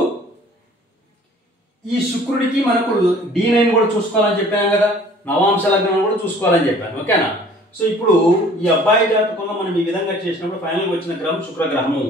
ఈ శుక్రుడికి మనకు D9 కూడా చూసుకోవాలని చెప్పాను కదా, నవాంశ లగ్నం కూడా చూసుకోవాలని చెప్పాను, ఓకేనా? సో ఇప్పుడు ఈ అబ్బాయి జాతకంలో మనం ఈ విధంగా చేసినప్పుడు ఫైనల్గా వచ్చిన గ్రహం శుక్రగ్రహము.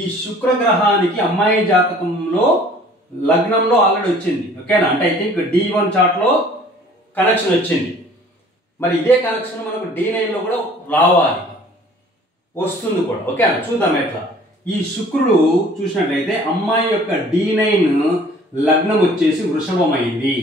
ఈ శుక్రగ్రహానికి అమ్మాయి జాతకంలో లగ్నంలో ఆల్రెడీ వచ్చింది, ఓకేనా? అంటే ఐ థింక్ D1 చార్ట్ లో కనెక్షన్ వచ్చింది. మరి ఇదే కనెక్షన్ మనకు D9 లో కూడా రావాలి, వస్తుంది కూడా, ఓకేనా? చూద్దాం ఎట్లా. ఈ శుక్రుడు చూసినట్లయితే అమ్మాయి యొక్క D9 లగ్నం వచ్చేసి వృషభం అయింది,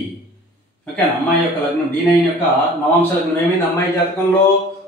ఓకేనా? అమ్మాయి యొక్క లగ్నం D9 యొక్క నవాంశ లగ్నం ఏమైంది? అమ్మాయి జాతకంలో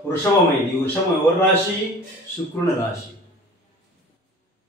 వృషభం అయింది. వృషభం ఎవరి రాశి? శుక్రుని రాశి.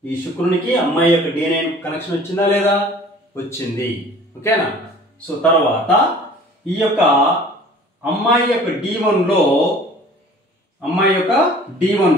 ఈ శుక్రునికి అమ్మాయి యొక్క D9 కనెక్షన్ వచ్చిందా లేదా? వచ్చింది, ఓకేనా? సో తర్వాత ఈ యొక్క అమ్మాయి యొక్క D1 లో అమ్మాయి యొక్క D1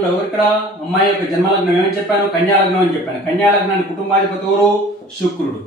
లో ఎవరు ఇక్కడ? అమ్మాయి యొక్క జన్మలగ్నం ఏమని చెప్పాను? కన్యా లగ్నం అని చెప్పాను. కన్యా లగ్నానికి కుటుంబాధిపతి ఎవరు? శుక్రుడు,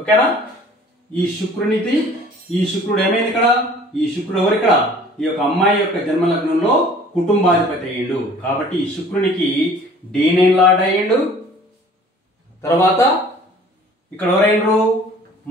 ఓకేనా? ఈ శుక్రుడు ఏమైంది ఇక్కడ? ఈ శుక్రుడు ఎవరు ఇక్కడ? ఈ యొక్క అమ్మాయి యొక్క జన్మలగ్నంలో కుటుంబాధిపతి అయ్యిండు. కాబట్టి ఈ శుక్రునికి D9 లార్డ్ అయ్యిండు. తర్వాత ఇక్కడ ఎవరైండ్రు?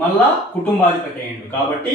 మళ్ళా కుటుంబాధిపతి అయ్యిండు. కాబట్టి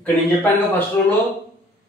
ఇక్కడ నేను చెప్పాను కదా ఫస్ట్ రోజులో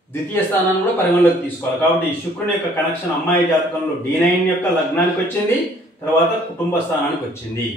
ద్వితీయ స్థానాన్ని కూడా పరిగణలోకి తీసుకోవాలి. కాబట్టి ఈ శుక్రుని యొక్క కనెక్షన్ అమ్మాయి జాతకంలో D9 యొక్క లగ్నానికి వచ్చింది, తర్వాత కుటుంబ స్థానానికి వచ్చింది,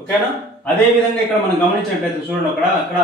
ఓకేనా? అదే విధంగా ఇక్కడ మనం గమనించినట్లయితే చూడండి, అక్కడ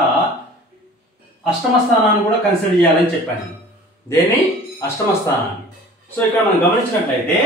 అష్టమ స్థానాన్ని కూడా కన్సిడర్ చేయాలని చెప్పాను. దేని? అష్టమ స్థానాన్ని. సో ఇక్కడ మనం గమనించినట్లయితే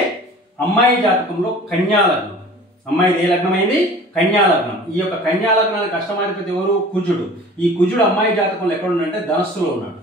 అమ్మాయి జాతకంలో కన్యా లగ్నం, అమ్మాయిది ఏ లగ్నం అయింది? కన్యా లగ్నం. ఈ యొక్క కన్యా లగ్నానికి అష్టమాధిపతి ఎవరు? కుజుడు. ఈ కుజుడు అమ్మాయి జాతకంలో ఎక్కడ ఉన్నాడంటే ధనస్సులో ఉన్నాడు,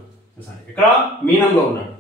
ఇక్కడ మీనంలో ఉన్నాడు.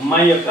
అమ్మాయి యొక్క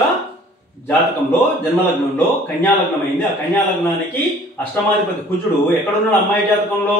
జాతకంలో జన్మలగ్నంలో కన్యా లగ్నం అయింది. ఆ కన్యా లగ్నానికి అష్టమాధిపతి కుజుడు ఎక్కడున్నాడు? అమ్మాయి జాతకంలో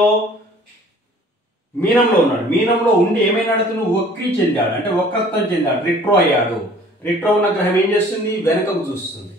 మీనంలో ఉన్నాడు. మీనంలో ఉండి ఏమైనాడు? అతను వక్రీ చెందాడు, అంటే వక్రత్వం చెందాడు, రిట్రో అయ్యాడు. రిట్రో ఉన్న గ్రహం ఏం చేస్తుంది? వెనకకు చూస్తుంది.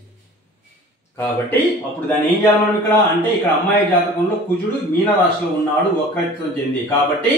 కాబట్టి అప్పుడు దాన్ని ఏం చేయాలి మనం ఇక్కడ అంటే, ఇక్కడ అమ్మాయి జాతకంలో కుజుడు మీన రాశిలో ఉన్నాడు, వక్రత్వం చెంది. కాబట్టి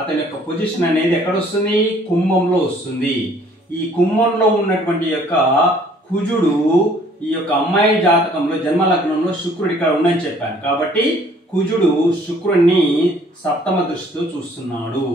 అతని యొక్క పొజిషన్ అనేది ఎక్కడ వస్తుంది? కుంభంలో వస్తుంది. ఈ కుంభంలో ఉన్నటువంటి యొక్క కుజుడు ఈ యొక్క అమ్మాయి జాతకంలో జన్మలగ్నంలో శుక్రుడు ఇక్కడ ఉందని చెప్పాను. కాబట్టి కుజుడు శుక్రుడిని సప్తమ దృష్టితో చూస్తున్నాడు.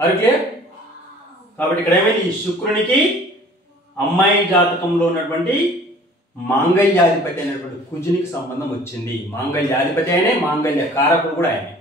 ఓకే, కాబట్టి ఇక్కడ ఏమైంది? ఈ శుక్రునికి అమ్మాయి జాతకంలో ఉన్నటువంటి మాంగళ్యాధిపతి అయినటువంటి కుజునికి సంబంధం వచ్చింది. మాంగళ్యాధిపతి ఆయనే, మాంగళ్య కారకుడు కూడా ఆయనే.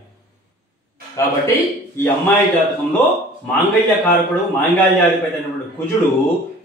కాబట్టి ఈ అమ్మాయి జాతకంలో మాంగళ్య కారకుడు మాంగళ్యాధిపతి అయినటువంటి కుజుడు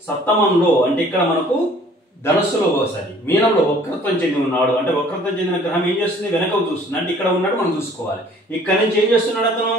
సప్తమంలో అంటే ఇక్కడ మనకు ధనస్సులో ఒకసారి మీనంలో వక్రత్వం చెంది ఉన్నాడు. అంటే వక్రత్వం చెందిన గ్రహం ఏం చేస్తుంది, వెనకకు చూస్తుంది. అంటే ఇక్కడ ఉన్నాడు మనం చూసుకోవాలి. ఇక్కడ నుంచి ఏం చేస్తున్నాడు అతను,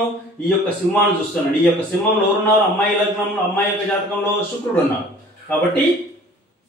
ఈ యొక్క సింహాన్ని చూస్తున్నాడు. ఈ యొక్క సింహంలో ఎవరున్నారు, అమ్మాయి లగ్నంలో అమ్మాయి యొక్క జాతకంలో శుక్రుడు ఉన్నాడు. కాబట్టి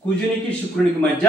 కుజునికి శుక్రునికి మధ్య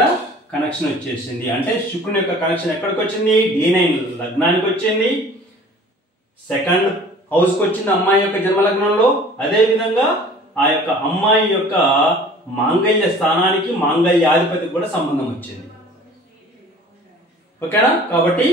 కనెక్షన్ వచ్చేసింది. అంటే శుక్రుని యొక్క కనెక్షన్ ఎక్కడికి వచ్చింది, D9 లగ్నానికి వచ్చింది, సెకండ్ హౌస్కి వచ్చింది అమ్మాయి యొక్క జన్మలగ్నంలో. అదే విధంగా ఆ యొక్క అమ్మాయి యొక్క మాంగళ్య స్థానానికి మాంగళ్యాధిపతికి కూడా సంబంధం వచ్చింది. ఓకేనా? కాబట్టి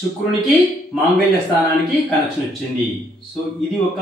శుక్రునికి మాంగళ్య స్థానానికి కనెక్షన్ వచ్చింది. సో ఇది ఒక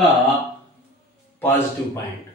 పాజిటివ్ పాయింట్.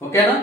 ఓకేనా?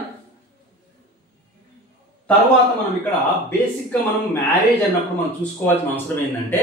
తర్వాత మనం ఇక్కడ బేసిక్ గా మనం మ్యారేజ్ అన్నప్పుడు మనం చూసుకోవాల్సిన అవసరం ఏంటంటే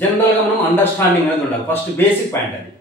జనరల్ గా మనం అండర్స్టాండింగ్ అనేది ఉండాలి. ఫస్ట్ బేసిక్ పాయింట్ అది.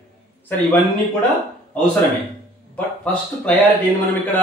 సరే, ఇవన్నీ కూడా అవసరమే. బట్ ఫస్ట్ ప్రయారిటీ ఏంటి, మనం ఇక్కడ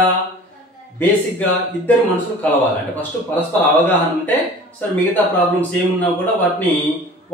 బేసిక్ గా ఇద్దరు మనుషులు కలవాలి. అంటే ఫస్ట్ పరస్పర అవగాహన ఉంటే సరే మిగతా ప్రాబ్లమ్స్ ఏమున్నా కూడా వాటిని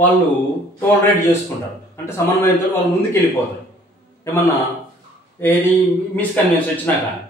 వాళ్ళు టోలరేట్ చేసుకుంటారు. అంటే సమన్వయంతో వాళ్ళు ముందుకు వెళ్ళిపోతారు. ఏమన్నా ఏది మిస్కన్వీనియన్స్ వచ్చినా కానీ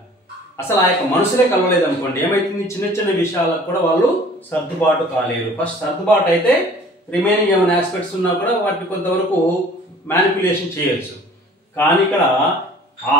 అసలు ఆ యొక్క మనుషులే కలవలేదు అనుకోండి, ఏమైతుంది, చిన్న చిన్న విషయాలకు కూడా వాళ్ళు సర్దుబాటు కాలేరు. ఫస్ట్ సర్దుబాటు అయితే రిమైనింగ్ ఏమైనా ఆస్పెక్ట్స్ ఉన్నా కూడా వాటిని కొంతవరకు మ్యానిపులేషన్ చేయొచ్చు. కానీ ఇక్కడ ఆ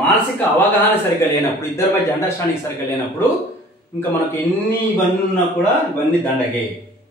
మానసిక అవగాహన సరిగ్గా లేనప్పుడు, ఇద్దరి మధ్య అండర్స్టాండింగ్ సరిగ్గా లేనప్పుడు ఇంకా మనకు ఎన్ని ఇవన్నీ ఉన్నా కూడా ఇవన్నీ దండగే.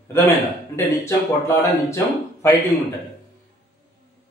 అర్థమైందా? అంటే నిత్యం కొట్లాడ, నిత్యం ఫైటింగ్ ఉంటుంది.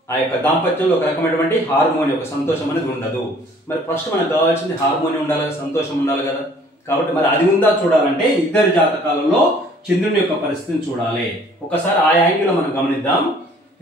ఆ యొక్క దాంపత్యంలో ఒక రకమైనటువంటి హార్మోని, ఒక సంతోషం అనేది ఉండదు. మరి ఫస్ట్ మనకు కావాల్సింది హార్మోని ఉండాలి కదా, సంతోషం ఉండాలి కదా. కాబట్టి మరి అది ఉందా చూడాలంటే ఇద్దరి జాతకాలలో చంద్రుని యొక్క పరిస్థితిని చూడాలి. ఒకసారి ఆ యాంగిల్ మనం గమనిద్దాం.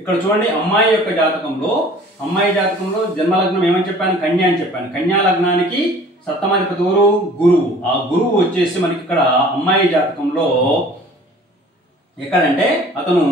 ఇక్కడ చూడండి, అమ్మాయి యొక్క జాతకంలో, అమ్మాయి జాతకంలో జన్మలగ్నం ఏమని చెప్పాను, కన్యా అని చెప్పాను. కన్యా లగ్నానికి సప్తమాధిపతి ఎవరు, గురువు. ఆ గురువు వచ్చేసి మనకి ఇక్కడ అమ్మాయి జాతకంలో ఎక్కడంటే అతను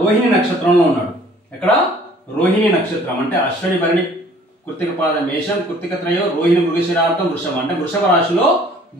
రోహిణి నక్షత్రంలో ఉన్నాడు. ఎక్కడ, రోహిణి నక్షత్రం అంటే అశ్విని భరణి కృత్తిక పాద మేషం కృత్తిక త్రయో రోహిణి మృగశిరార్థం వృషభం అంటే వృషభ రాశిలో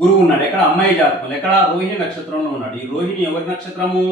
గురువు ఉన్నాడు. ఎక్కడ, అమ్మాయి జాతకంలో. ఎక్కడ, రోహిణి నక్షత్రంలో ఉన్నాడు. ఈ రోహిణి ఎవరి నక్షత్రము,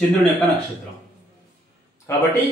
చంద్రుని యొక్క నక్షత్రం. కాబట్టి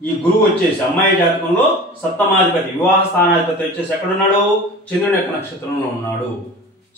ఈ గురువు వచ్చేసి అమ్మాయి జాతకంలో సప్తమాధిపతి, వివాహ స్థానాధిపతి వచ్చేసి ఎక్కడున్నాడు, చంద్రుని యొక్క నక్షత్రంలో ఉన్నాడు.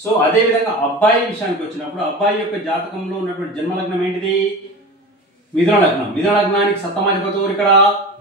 సో అదే విధంగా అబ్బాయి విషయానికి వచ్చినప్పుడు అబ్బాయి యొక్క జాతకంలో ఉన్నటువంటి జన్మలగ్నం ఏంటిది, మిథున లగ్నం. మిథున లగ్నానికి సప్తమాధిపతి ఇక్కడ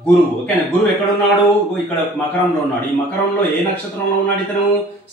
గురువు. ఓకేనా? గురువు ఎక్కడున్నాడు, ఇక్కడ మకరంలో ఉన్నాడు. ఈ మకరంలో ఏ నక్షత్రంలో ఉన్నాడు ఇతను,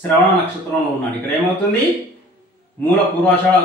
శ్రవణ నక్షత్రంలో ఉన్నాడు. ఇక్కడ ఏమవుతుంది, మూల పూర్వాషాఢ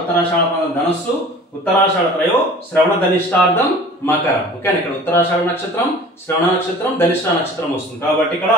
ఉత్తరాషాఢ ధనస్సు, ఉత్తరాషాఢ త్రయో శ్రవణ ధనిష్టార్థం మకరం. ఓకేనా? ఇక్కడ ఉత్తరాషాఢ నక్షత్రం, శ్రవణ నక్షత్రం, ధనిష్ట నక్షత్రం వస్తుంది. కాబట్టి ఇక్కడ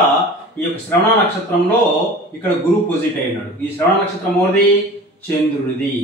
ఈ యొక్క శ్రవణ నక్షత్రంలో ఇక్కడ గురువు పొజిట్ అయినాడు. ఈ శ్రవణ నక్షత్రం ఎవరిది, చంద్రుడిది.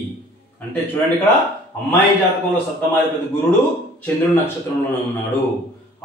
అంటే చూడండి, ఇక్కడ అమ్మాయి జాతకంలో సప్తమాధిపతి గురుడు చంద్రుడి నక్షత్రంలో ఉన్నాడు.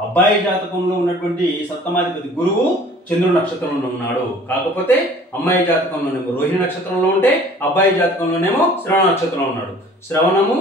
అబ్బాయి జాతకంలో ఉన్నటువంటి సప్తమాధిపతి గురువు చంద్రుడి నక్షత్రంలో ఉన్నాడు. కాకపోతే అమ్మాయి జాతకంలోనేమో రోహిణి నక్షత్రంలో ఉంటే అబ్బాయి జాతకంలోనేమో శ్రవణ నక్షత్రంలో ఉన్నాడు. శ్రవణము,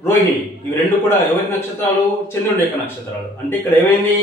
రోహిణి ఇవి రెండు కూడా ఎవరి నక్షత్రాలు, చంద్రుడి యొక్క నక్షత్రాలు. అంటే ఇక్కడ ఏమైంది,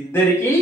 ఇద్దరికి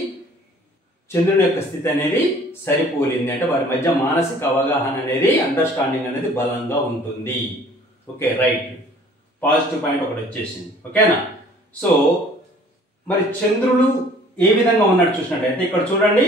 చంద్రుని యొక్క స్థితి అనేది సరిపోలింది. అంటే వారి మధ్య మానసిక అవగాహన అనేది, అండర్స్టాండింగ్ అనేది బలంగా ఉంటుంది. Okay, right. పాజిటివ్ పాయింట్ ఒకటి వచ్చేసింది. ఓకేనా? సో మరి చంద్రుడు ఏ విధంగా ఉన్నాడు చూసినట్టయితే ఇక్కడ చూడండి,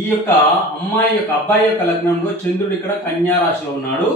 ఈ యొక్క అమ్మాయి యొక్క అబ్బాయి యొక్క లగ్నంలో చంద్రుడు ఇక్కడ కన్యా రాశిలో ఉన్నాడు.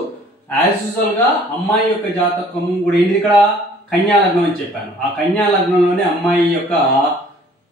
యాజ్ యూజువల్ గా అమ్మాయి యొక్క జాతకం కూడా ఏంటి, ఇక్కడ కన్యా లగ్నం అని చెప్పాను. ఆ కన్యా లగ్నంలోనే అమ్మాయి యొక్క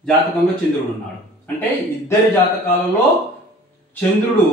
జాతకంలో చంద్రుడు ఉన్నాడు. అంటే ఇద్దరి జాతకాలలో చంద్రుడు,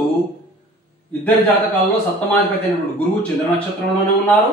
ఇద్దరి జాతకాలలో సప్తమాధిపతి అయినటువంటి గురువు చంద్ర నక్షత్రంలోనే ఉన్నారు.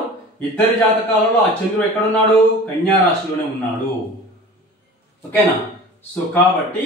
ఇద్దరి జాతకాలలో ఆ చంద్రుడు ఎక్కడున్నాడు, కన్యా రాశిలోనే ఉన్నాడు. ఓకేనా? సో కాబట్టి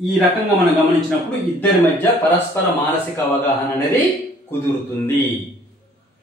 ఈ రకంగా మనం గమనించినప్పుడు ఇద్దరి మధ్య పరస్పర మానసిక అవగాహన అనేది కుదురుతుంది.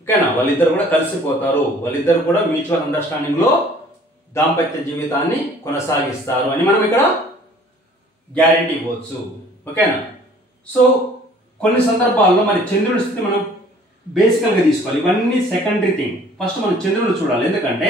ఓకేనా? వాళ్ళిద్దరు కూడా కలిసిపోతారు. వాళ్ళిద్దరు కూడా మ్యూచువల్ అండర్స్టాండింగ్ లో దాంపత్య జీవితాన్ని కొనసాగిస్తారు అని మనం ఇక్కడ గ్యారెంటీ ఇవ్వచ్చు. ఓకేనా? సో కొన్ని సందర్భాల్లో మరి చంద్రుడి స్థితి మనం బేసికల్ గా తీసుకోవాలి. ఇవన్నీ సెకండరీ థింగ్. ఫస్ట్ మనం చంద్రుడిని చూడాలి. ఎందుకంటే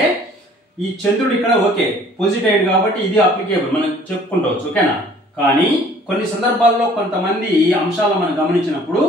ఈ చంద్రుడు ఇక్కడ ఓకే పొజిట్ అయ్యింది కాబట్టి ఇది అప్లికేబుల్ మనం చెప్పుకుంటవచ్చు. ఓకేనా? కానీ కొన్ని సందర్భాల్లో కొంతమంది అంశాలను మనం గమనించినప్పుడు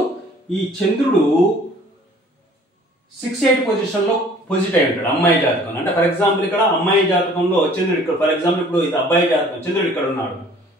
ఈ చంద్రుడు 6-8 పొజిషన్ లో పొజిట్ అయి ఉంటాడు అమ్మాయి జాతకం. అంటే ఫర్ ఎగ్జాంపుల్ ఇక్కడ అమ్మాయి జాతకంలో చంద్రుడు ఇక్కడ, ఫర్ ఎగ్జాంపుల్ ఇప్పుడు ఇది అబ్బాయి జాతకం, చంద్రుడు ఇక్కడ ఉన్నాడు.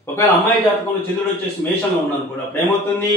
ఒకవేళ అమ్మాయి జాతకంలో చంద్రుడు వచ్చేసి మేషంలో ఉన్నాడు కూడా, అప్పుడు ఏమవుతుంది,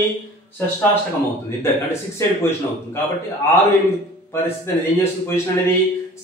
షష్టాష్టకం అవుతుంది ఇద్దరికి, అంటే 6-8 పొజిషన్ అవుతుంది. కాబట్టి 6-8 పరిస్థితి అనేది ఏం చేస్తుంది, పొజిషన్ అనేది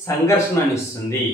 సంఘర్షణని ఇస్తుంది,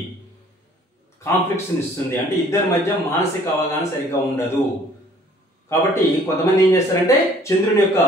కాన్ఫ్లిక్ట్స్ ఇస్తుంది. అంటే ఇద్దరి మధ్య మానసిక అవగాహన సరిగ్గా ఉండదు. కాబట్టి కొంతమంది ఏం చేస్తారంటే చంద్రుని యొక్క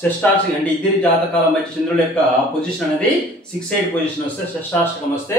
షష్టాష్టకం, అంటే ఇద్దరి జాతకాల మధ్య చంద్రుడి యొక్క పొజిషన్ అనేది 6-8 పొజిషన్ వస్తే, షష్టాష్టకం వస్తే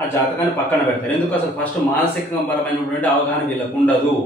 ఆ జాతకాన్ని పక్కన పెడతారు. ఎందుకు, అసలు ఫస్ట్ మానసిక పరమైనటువంటి అవగాహన వీళ్ళకు ఉండదు.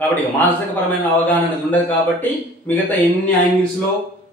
కాబట్టి మానసిక పరమైన అవగాహన అనేది ఉండదు. కాబట్టి మిగతా ఎన్ని యాంగిల్స్ లో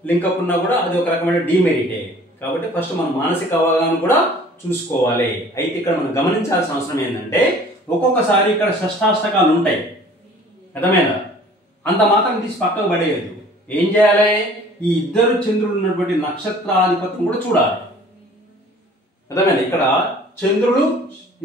లింకప్ ఉన్నా కూడా అది ఒక రకమైన డిమెరిటే. కాబట్టి ఫస్ట్ మనం మానసిక అవగాహన కూడా చూసుకోవాలి. అయితే ఇక్కడ మనం గమనించాల్సిన అవసరం ఏంటంటే, ఒక్కొక్కసారి ఇక్కడ షష్టాష్టకాలు ఉంటాయి, అర్థమైందా, అంత మాత్రం తీసి పక్కకు పడేయదు. ఏం చేయాలి, ఈ ఇద్దరు చంద్రులు ఉన్నటువంటి నక్షత్రాధిపత్యం కూడా చూడాలి, అర్థమైందా. ఇక్కడ చంద్రుడు,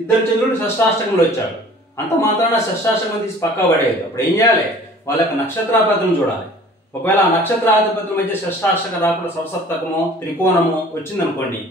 ఇద్దరు చంద్రుడు షష్టాష్టకంలో వచ్చాడు, అంత మాత్రాన షష్టాష్టకం తీసి పక్కకు పడేయదు. అప్పుడు ఏం చేయాలి, వాళ్ళ యొక్క నక్షత్రాధిపత్యం చూడాలి. ఒకవేళ ఆ నక్షత్రాధిపత్యం మధ్య షష్టాష్టకం రాకుండా సప్తమో త్రికోణమో వచ్చిందనుకోండి,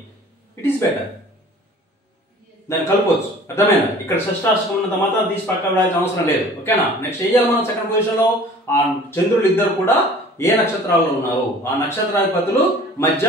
ఇట్ ఈస్ బెటర్, దాన్ని కలపవచ్చు, అర్థమైనా. ఇక్కడ షష్టాష్టకం ఉన్నంత మాత్రం తీసి పక్క పడాల్సిన అవసరం లేదు. ఓకేనా. నెక్స్ట్ ఏం చేయాలి మనం, సెకండ్ పొజిషన్ లో ఆ చంద్రులు ఇద్దరు కూడా ఏ నక్షత్రాల్లో ఉన్నారు, ఆ నక్షత్రాధిపతులు మధ్య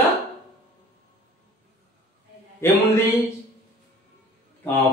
ఏముంది,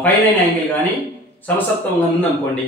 5-9 యాంగిల్ కానీ సమసప్తంగా ఉందనుకోండి,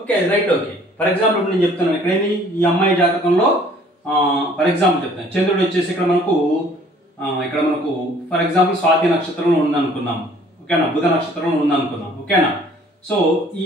ఓకే అది రైట్. ఓకే, ఫర్ ఎగ్జాంపుల్ ఇప్పుడు నేను చెప్తున్నాను, ఇక్కడ ఏంది, ఈ అమ్మాయి జాతకంలో ఫర్ ఎగ్జాంపుల్ చెప్తాను, చంద్రుడు వచ్చేసి ఇక్కడ మనకు ఫర్ ఎగ్జాంపుల్ స్వాతి నక్షత్రంలో ఉందనుకుందాం, ఓకేనా, బుధ నక్షత్రంలో ఉందనుకుందాం, ఓకేనా. సో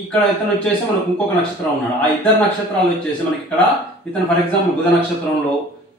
ఇక్కడ ఇతను వచ్చేసి మనకు ఇంకొక నక్షత్రం ఉన్నాడు, ఆ ఇద్దరు నక్షత్రాలు వచ్చేసి మనకి ఇక్కడ ఇతను ఫర్ ఎగ్జాంపుల్ బుధ నక్షత్రంలో,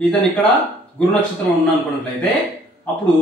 ఇతను ఇక్కడ గురు నక్షత్రంలో ఉన్నానుకున్నట్లయితే, అప్పుడు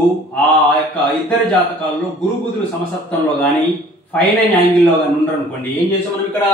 ఆ యొక్క ఇద్దరి జాతకాల్లో గురు బుధులు సమసప్తంలో కానీ 5-9 యాంగిల్లో కానీ ఉండరు అనుకోండి, ఏం చేసాం మనం ఇక్కడ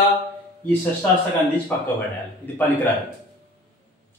ఈ షష్టాష్టకాన్ని తీసి పక్క పడేయాలి, ఇది పనికిరాదు,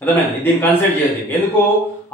అర్థమైంది. దీన్ని కన్సిడర్ చేయద్దు. ఎందుకు,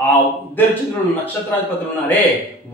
ఆ ఇద్దరు చంద్రులు నక్షత్రాధిపతులు ఉన్నారే,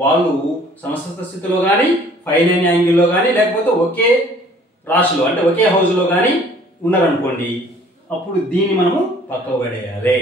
వాళ్ళు సమసప్త స్థితిలో కానీ 5-9 యాంగిల్లో కానీ లేకపోతే ఒకే రాశిలో అంటే ఒకే హౌస్ లో కానీ ఉన్నారనుకోండి, అప్పుడు దీన్ని మనము పక్కకు పడేయాలి,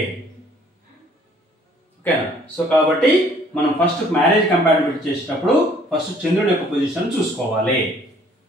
ఓకేనా. సో కాబట్టి మనం ఫస్ట్ మ్యారేజ్ కంపాటబిలిటీ చేసేటప్పుడు ఫస్ట్ చంద్రుడి యొక్క పొజిషన్ చూసుకోవాలి,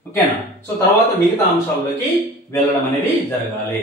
ఓకేనా. సో తర్వాత మిగతా అంశాల్లోకి వెళ్ళడం అనేది జరగాలి.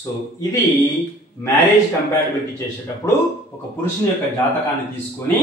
సో ఇది మ్యారేజ్ కంపాటబిలిటీ చేసేటప్పుడు ఒక పురుషుని యొక్క జాతకాన్ని తీసుకొని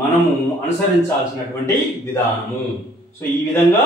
మనము అనుసరించాల్సినటువంటి విధానము. సో ఈ విధంగా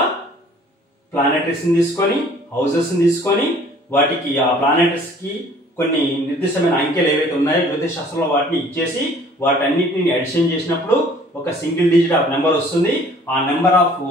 ప్లానెటరీస్ ని తీసుకొని, హౌసెస్ ని తీసుకొని, వాటికి ఆ ప్లానెటరీస్ కి కొన్ని నిర్దిష్టమైన అంకెలు ఏవైతే ఉన్నాయో జ్యోతిష్ శాస్త్రంలో వాటిని ఇచ్చేసి వాటన్నిటిని అడిషన్ చేసినప్పుడు ఒక సింగిల్ డిజిట్ ఆఫ్ నెంబర్ వస్తుంది. ఆ నెంబర్ ఆఫ్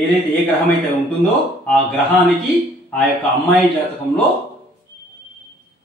ఏదైతే ఏ గ్రహం అయితే ఉంటుందో ఆ గ్రహానికి ఆ యొక్క అమ్మాయి జాతకంలో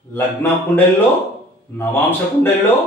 లగ్న కుండలిలో, నవాంశ కుండలిలో,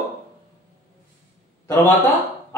తర్వాత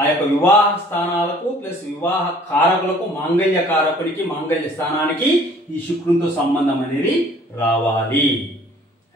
ఆ యొక్క వివాహ స్థానాలకు ప్లస్ వివాహ కారకులకు, మాంగళ్య కారకునికి, మాంగళ్య స్థానానికి ఈ శుక్రునితో సంబంధం అనేది రావాలి.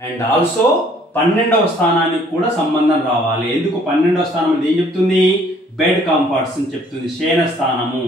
అండ్ ఆల్సో 12వ స్థానానికి కూడా సంబంధం రావాలి. ఎందుకు 12వ స్థానం అనేది ఏం చెప్తుంది, బెడ్ కంఫర్ట్స్ అని చెప్తుంది, శయన స్థానము.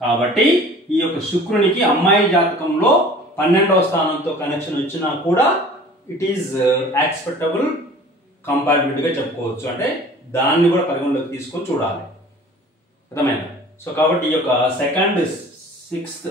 కాబట్టి ఈ యొక్క శుక్రునికి అమ్మాయి జాతకంలో 12వ స్థానంతో కనెక్షన్ వచ్చినా కూడా ఇట్ ఈస్ యాక్సెప్టబుల్ కంపాటబిలిటీగా చెప్పుకోవచ్చు. అంటే దాన్ని కూడా పరిగణలోకి తీసుకొని చూడాలి, అర్థమైందా. సో కాబట్టి ఈ యొక్క second, 7th,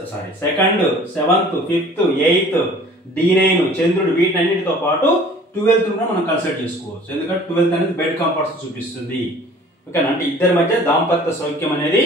5th, 8th, D9 చంద్రుడు వీటన్నిటితో పాటు 12th కూడా మనం కన్సిడర్ చేసుకోవచ్చు. ఎందుకంటే 12th అనేది బెడ్ కంఫర్ట్స్ చూపిస్తుంది, ఓకేనా. అంటే ఇద్దరి మధ్య దాంపత్య సౌఖ్యం అనేది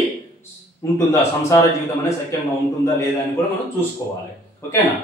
ఉంటుందా, సంసార జీవితం అనేది సఖ్యంగా ఉంటుందా లేదా అని కూడా మనం చూసుకోవాలి, ఓకేనా.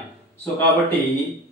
సో కాబట్టి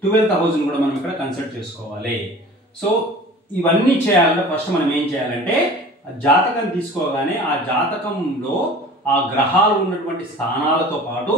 12th హౌస్ ని కూడా మనం ఇక్కడ కన్సిడర్ చేసుకోవాలి. సో ఇవన్నీ చేయాలంటే ఫస్ట్ మనం ఏం చేయాలంటే జాతకం తీసుకోగానే ఆ జాతకంలో ఆ గ్రహాలు ఉన్నటువంటి స్థానాలతో పాటు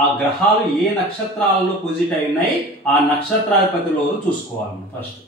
ఆ గ్రహాలు ఏ నక్షత్రాలలో పొజిట్ అయి ఉన్నాయి ఆ నక్షత్రాధిపతిలో చూసుకోవాలి మనం ఫస్ట్,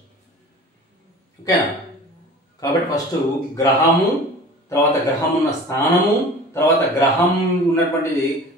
ఓకేనా. కాబట్టి ఫస్ట్ గ్రహము, తర్వాత గ్రహం ఉన్న స్థానము, తర్వాత గ్రహం ఉన్నటువంటి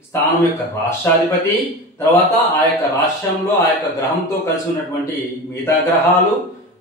స్థానం యొక్క రాష్ట్రాధిపతి, తర్వాత ఆ యొక్క రాష్ట్రంలో ఆ యొక్క గ్రహంతో కలిసి ఉన్నటువంటి మిగతా గ్రహాలు,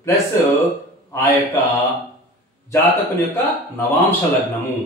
ప్లస్ ఆ యొక్క జాతకుని యొక్క నవాంశ లగ్నము,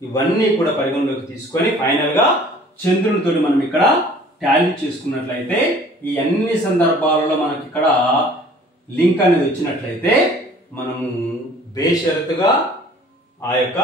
ఇవన్నీ కూడా పరిగణలోకి తీసుకొని ఫైనల్ గా చంద్రునితో మనం ఇక్కడ టాలీ చేసుకున్నట్లయితే ఈ అన్ని సందర్భాలలో మనకి ఇక్కడ లింక్ అనేది వచ్చినట్లయితే మనము బేషరతుగా ఆ యొక్క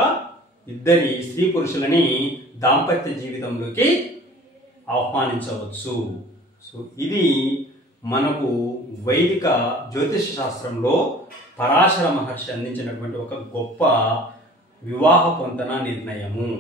ఇద్దరి స్త్రీ పురుషులని దాంపత్య జీవితంలోకి ఆహ్వానించవచ్చు. సో ఇది మనకు వైదిక జ్యోతిష శాస్త్రంలో పరాశర మహర్షి అందించినటువంటి ఒక గొప్ప వివాహ పొంతన నిర్ణయము.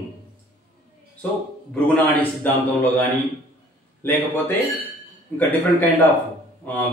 సో భృగునాడి సిద్ధాంతంలో కానీ లేకపోతే ఇంకా డిఫరెంట్ కైండ్ ఆఫ్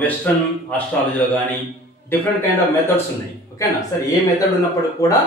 వెస్ట్రన్ ఆస్ట్రాలజీలో కానీ డిఫరెంట్ కైండ్ ఆఫ్ మెథడ్స్ ఉన్నాయి. ఓకేనా సరే, ఏ మెథడ్ ఉన్నప్పటికీ కూడా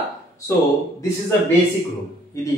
so this is the basic rule. ఇది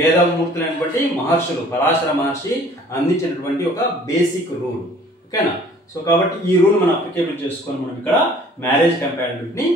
వేదమూర్తులను బట్టి మహర్షులు పరాశర మహర్షి అందించినటువంటి ఒక బేసిక్ రూల్. ఓకేనా. సో కాబట్టి ఈ రూల్ మనం అప్లికేబుల్ చేసుకొని మనం ఇక్కడ మ్యారేజ్ కంపాటబిలిటీని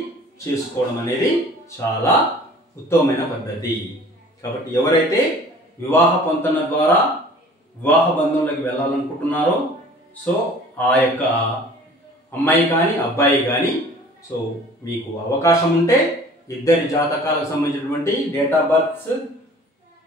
చేసుకోవడం అనేది చాలా ఉత్తమమైన పద్ధతి. కాబట్టి ఎవరైతే వివాహ పొంతన ద్వారా వివాహ బంధంలోకి వెళ్ళాలనుకుంటున్నారో సో ఆ యొక్క అమ్మాయి కానీ అబ్బాయి కానీ సో మీకు అవకాశం ఉంటే ఇద్దరి జాతకాలకు సంబంధించినటువంటి డేట్ ఆఫ్ బర్త్స్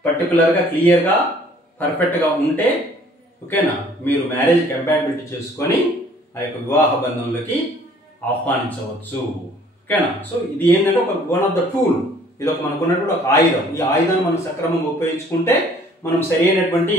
పర్టికులర్గా క్లియర్గా పర్ఫెక్ట్గా ఉంటే ఓకేనా మీరు మ్యారేజ్ కంపాటబిలిటీ చేసుకొని ఆ యొక్క వివాహ బంధంలోకి ఆహ్వానించవచ్చు. ఓకేనా. సో ఇది ఏంటంటే ఒక వన్ ఆఫ్ ద టూల్, ఇది ఒక మనకున్నటువంటి ఒక ఆయుధం. ఈ ఆయుధాన్ని మనం సక్రమంగా ఉపయోగించుకుంటే మనం సరైనటువంటి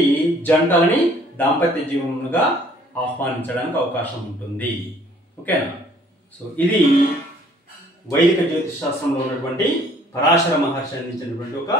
జంటలని దాంపత్య జీవనంగా ఆహ్వానించడానికి అవకాశం ఉంటుంది. ఓకేనా. సో ఇది వైదిక జ్యోతిష్ శాస్త్రంలో ఉన్నటువంటి పరాశర మహర్షి అందించినటువంటి ఒక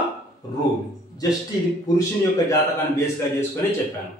రూల్. జస్ట్ ఇది పురుషుని యొక్క జాతకాన్ని బేస్గా చేసుకొని చెప్పాను.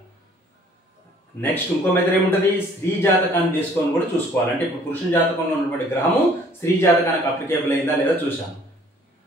నెక్స్ట్ ఇంకో మెథడ్ ఏముంటుంది, స్త్రీ జాతకాన్ని చేసుకొని కూడా చూసుకోవాలి. అంటే ఇప్పుడు పురుషుని జాతకంలో ఉన్నటువంటి గ్రహము స్త్రీ జాతకానికి అప్లికేబుల్ అయిందా లేదా చూశాను.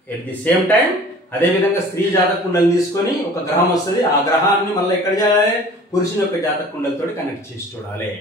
ఎట్ ది సేమ్ టైం అదేవిధంగా స్త్రీ జాతక కుండలు తీసుకొని ఒక గ్రహం వస్తుంది, ఆ గ్రహాన్ని మళ్ళీ ఎక్కడ చేయాలి, పురుషుని యొక్క జాతక కుండలతో కనెక్ట్ చేసి చూడాలి.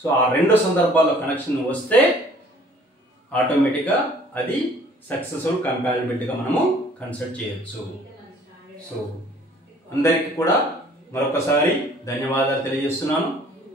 సో ఆ రెండు సందర్భాల్లో కనెక్షన్ వస్తే ఆటోమేటిక్గా అది సక్సెస్ఫుల్ కంపాటబిలిటీగా మనము కన్సిడర్ చేయొచ్చు. సో అందరికీ కూడా మరొకసారి ధన్యవాదాలు తెలియజేస్తున్నాను.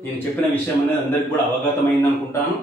నేను చెప్పిన విషయం అనేది అందరికీ కూడా అవగతమైంది అనుకుంటాను.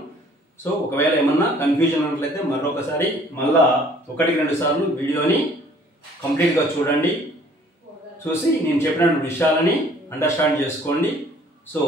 సో ఒకవేళ ఏమన్నా కన్ఫ్యూజన్ ఉన్నట్లయితే మరొకసారి మళ్ళా 1-2 సార్లు వీడియోని కంప్లీట్గా చూడండి. చూసి నేను చెప్పిన విషయాలని అండర్స్టాండ్ చేసుకోండి. సో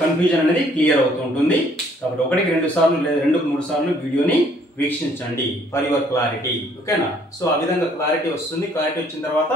కన్ఫ్యూజన్ అనేది క్లియర్ అవుతుంటుంది. కాబట్టి 1-2 సార్లు లేదా 2-3 సార్లు వీడియోని వీక్షించండి ఫర్ యువర్ క్లారిటీ. ఓకేనా. సో ఆ విధంగా క్లారిటీ వస్తుంది. క్లారిటీ వచ్చిన తర్వాత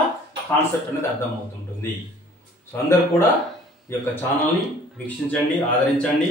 కాన్సెప్ట్ అనేది అర్థమవుతుంటుంది. సో అందరూ కూడా ఈ యొక్క ఛానల్ని వీక్షించండి, ఆదరించండి.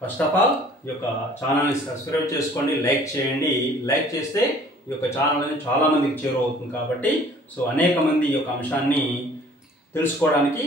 ఫస్ట్ ఆఫ్ ఆల్ ఈ యొక్క ఛానల్ని సబ్స్క్రైబ్ చేసుకోండి, లైక్ చేయండి. లైక్ చేస్తే ఈ యొక్క ఛానల్ అనేది చాలా మందికి చేరువవుతుంది. కాబట్టి సో అనేక మంది ఈ యొక్క అంశాన్ని తెలుసుకోవడానికి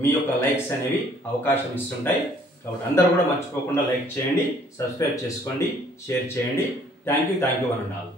మీ యొక్క లైక్స్ అనేవి అవకాశం ఇస్తుంటాయి. కాబట్టి అందరూ కూడా మర్చిపోకుండా లైక్ చేయండి, సబ్స్క్రైబ్ చేసుకోండి, షేర్ చేయండి. Thank you one and all.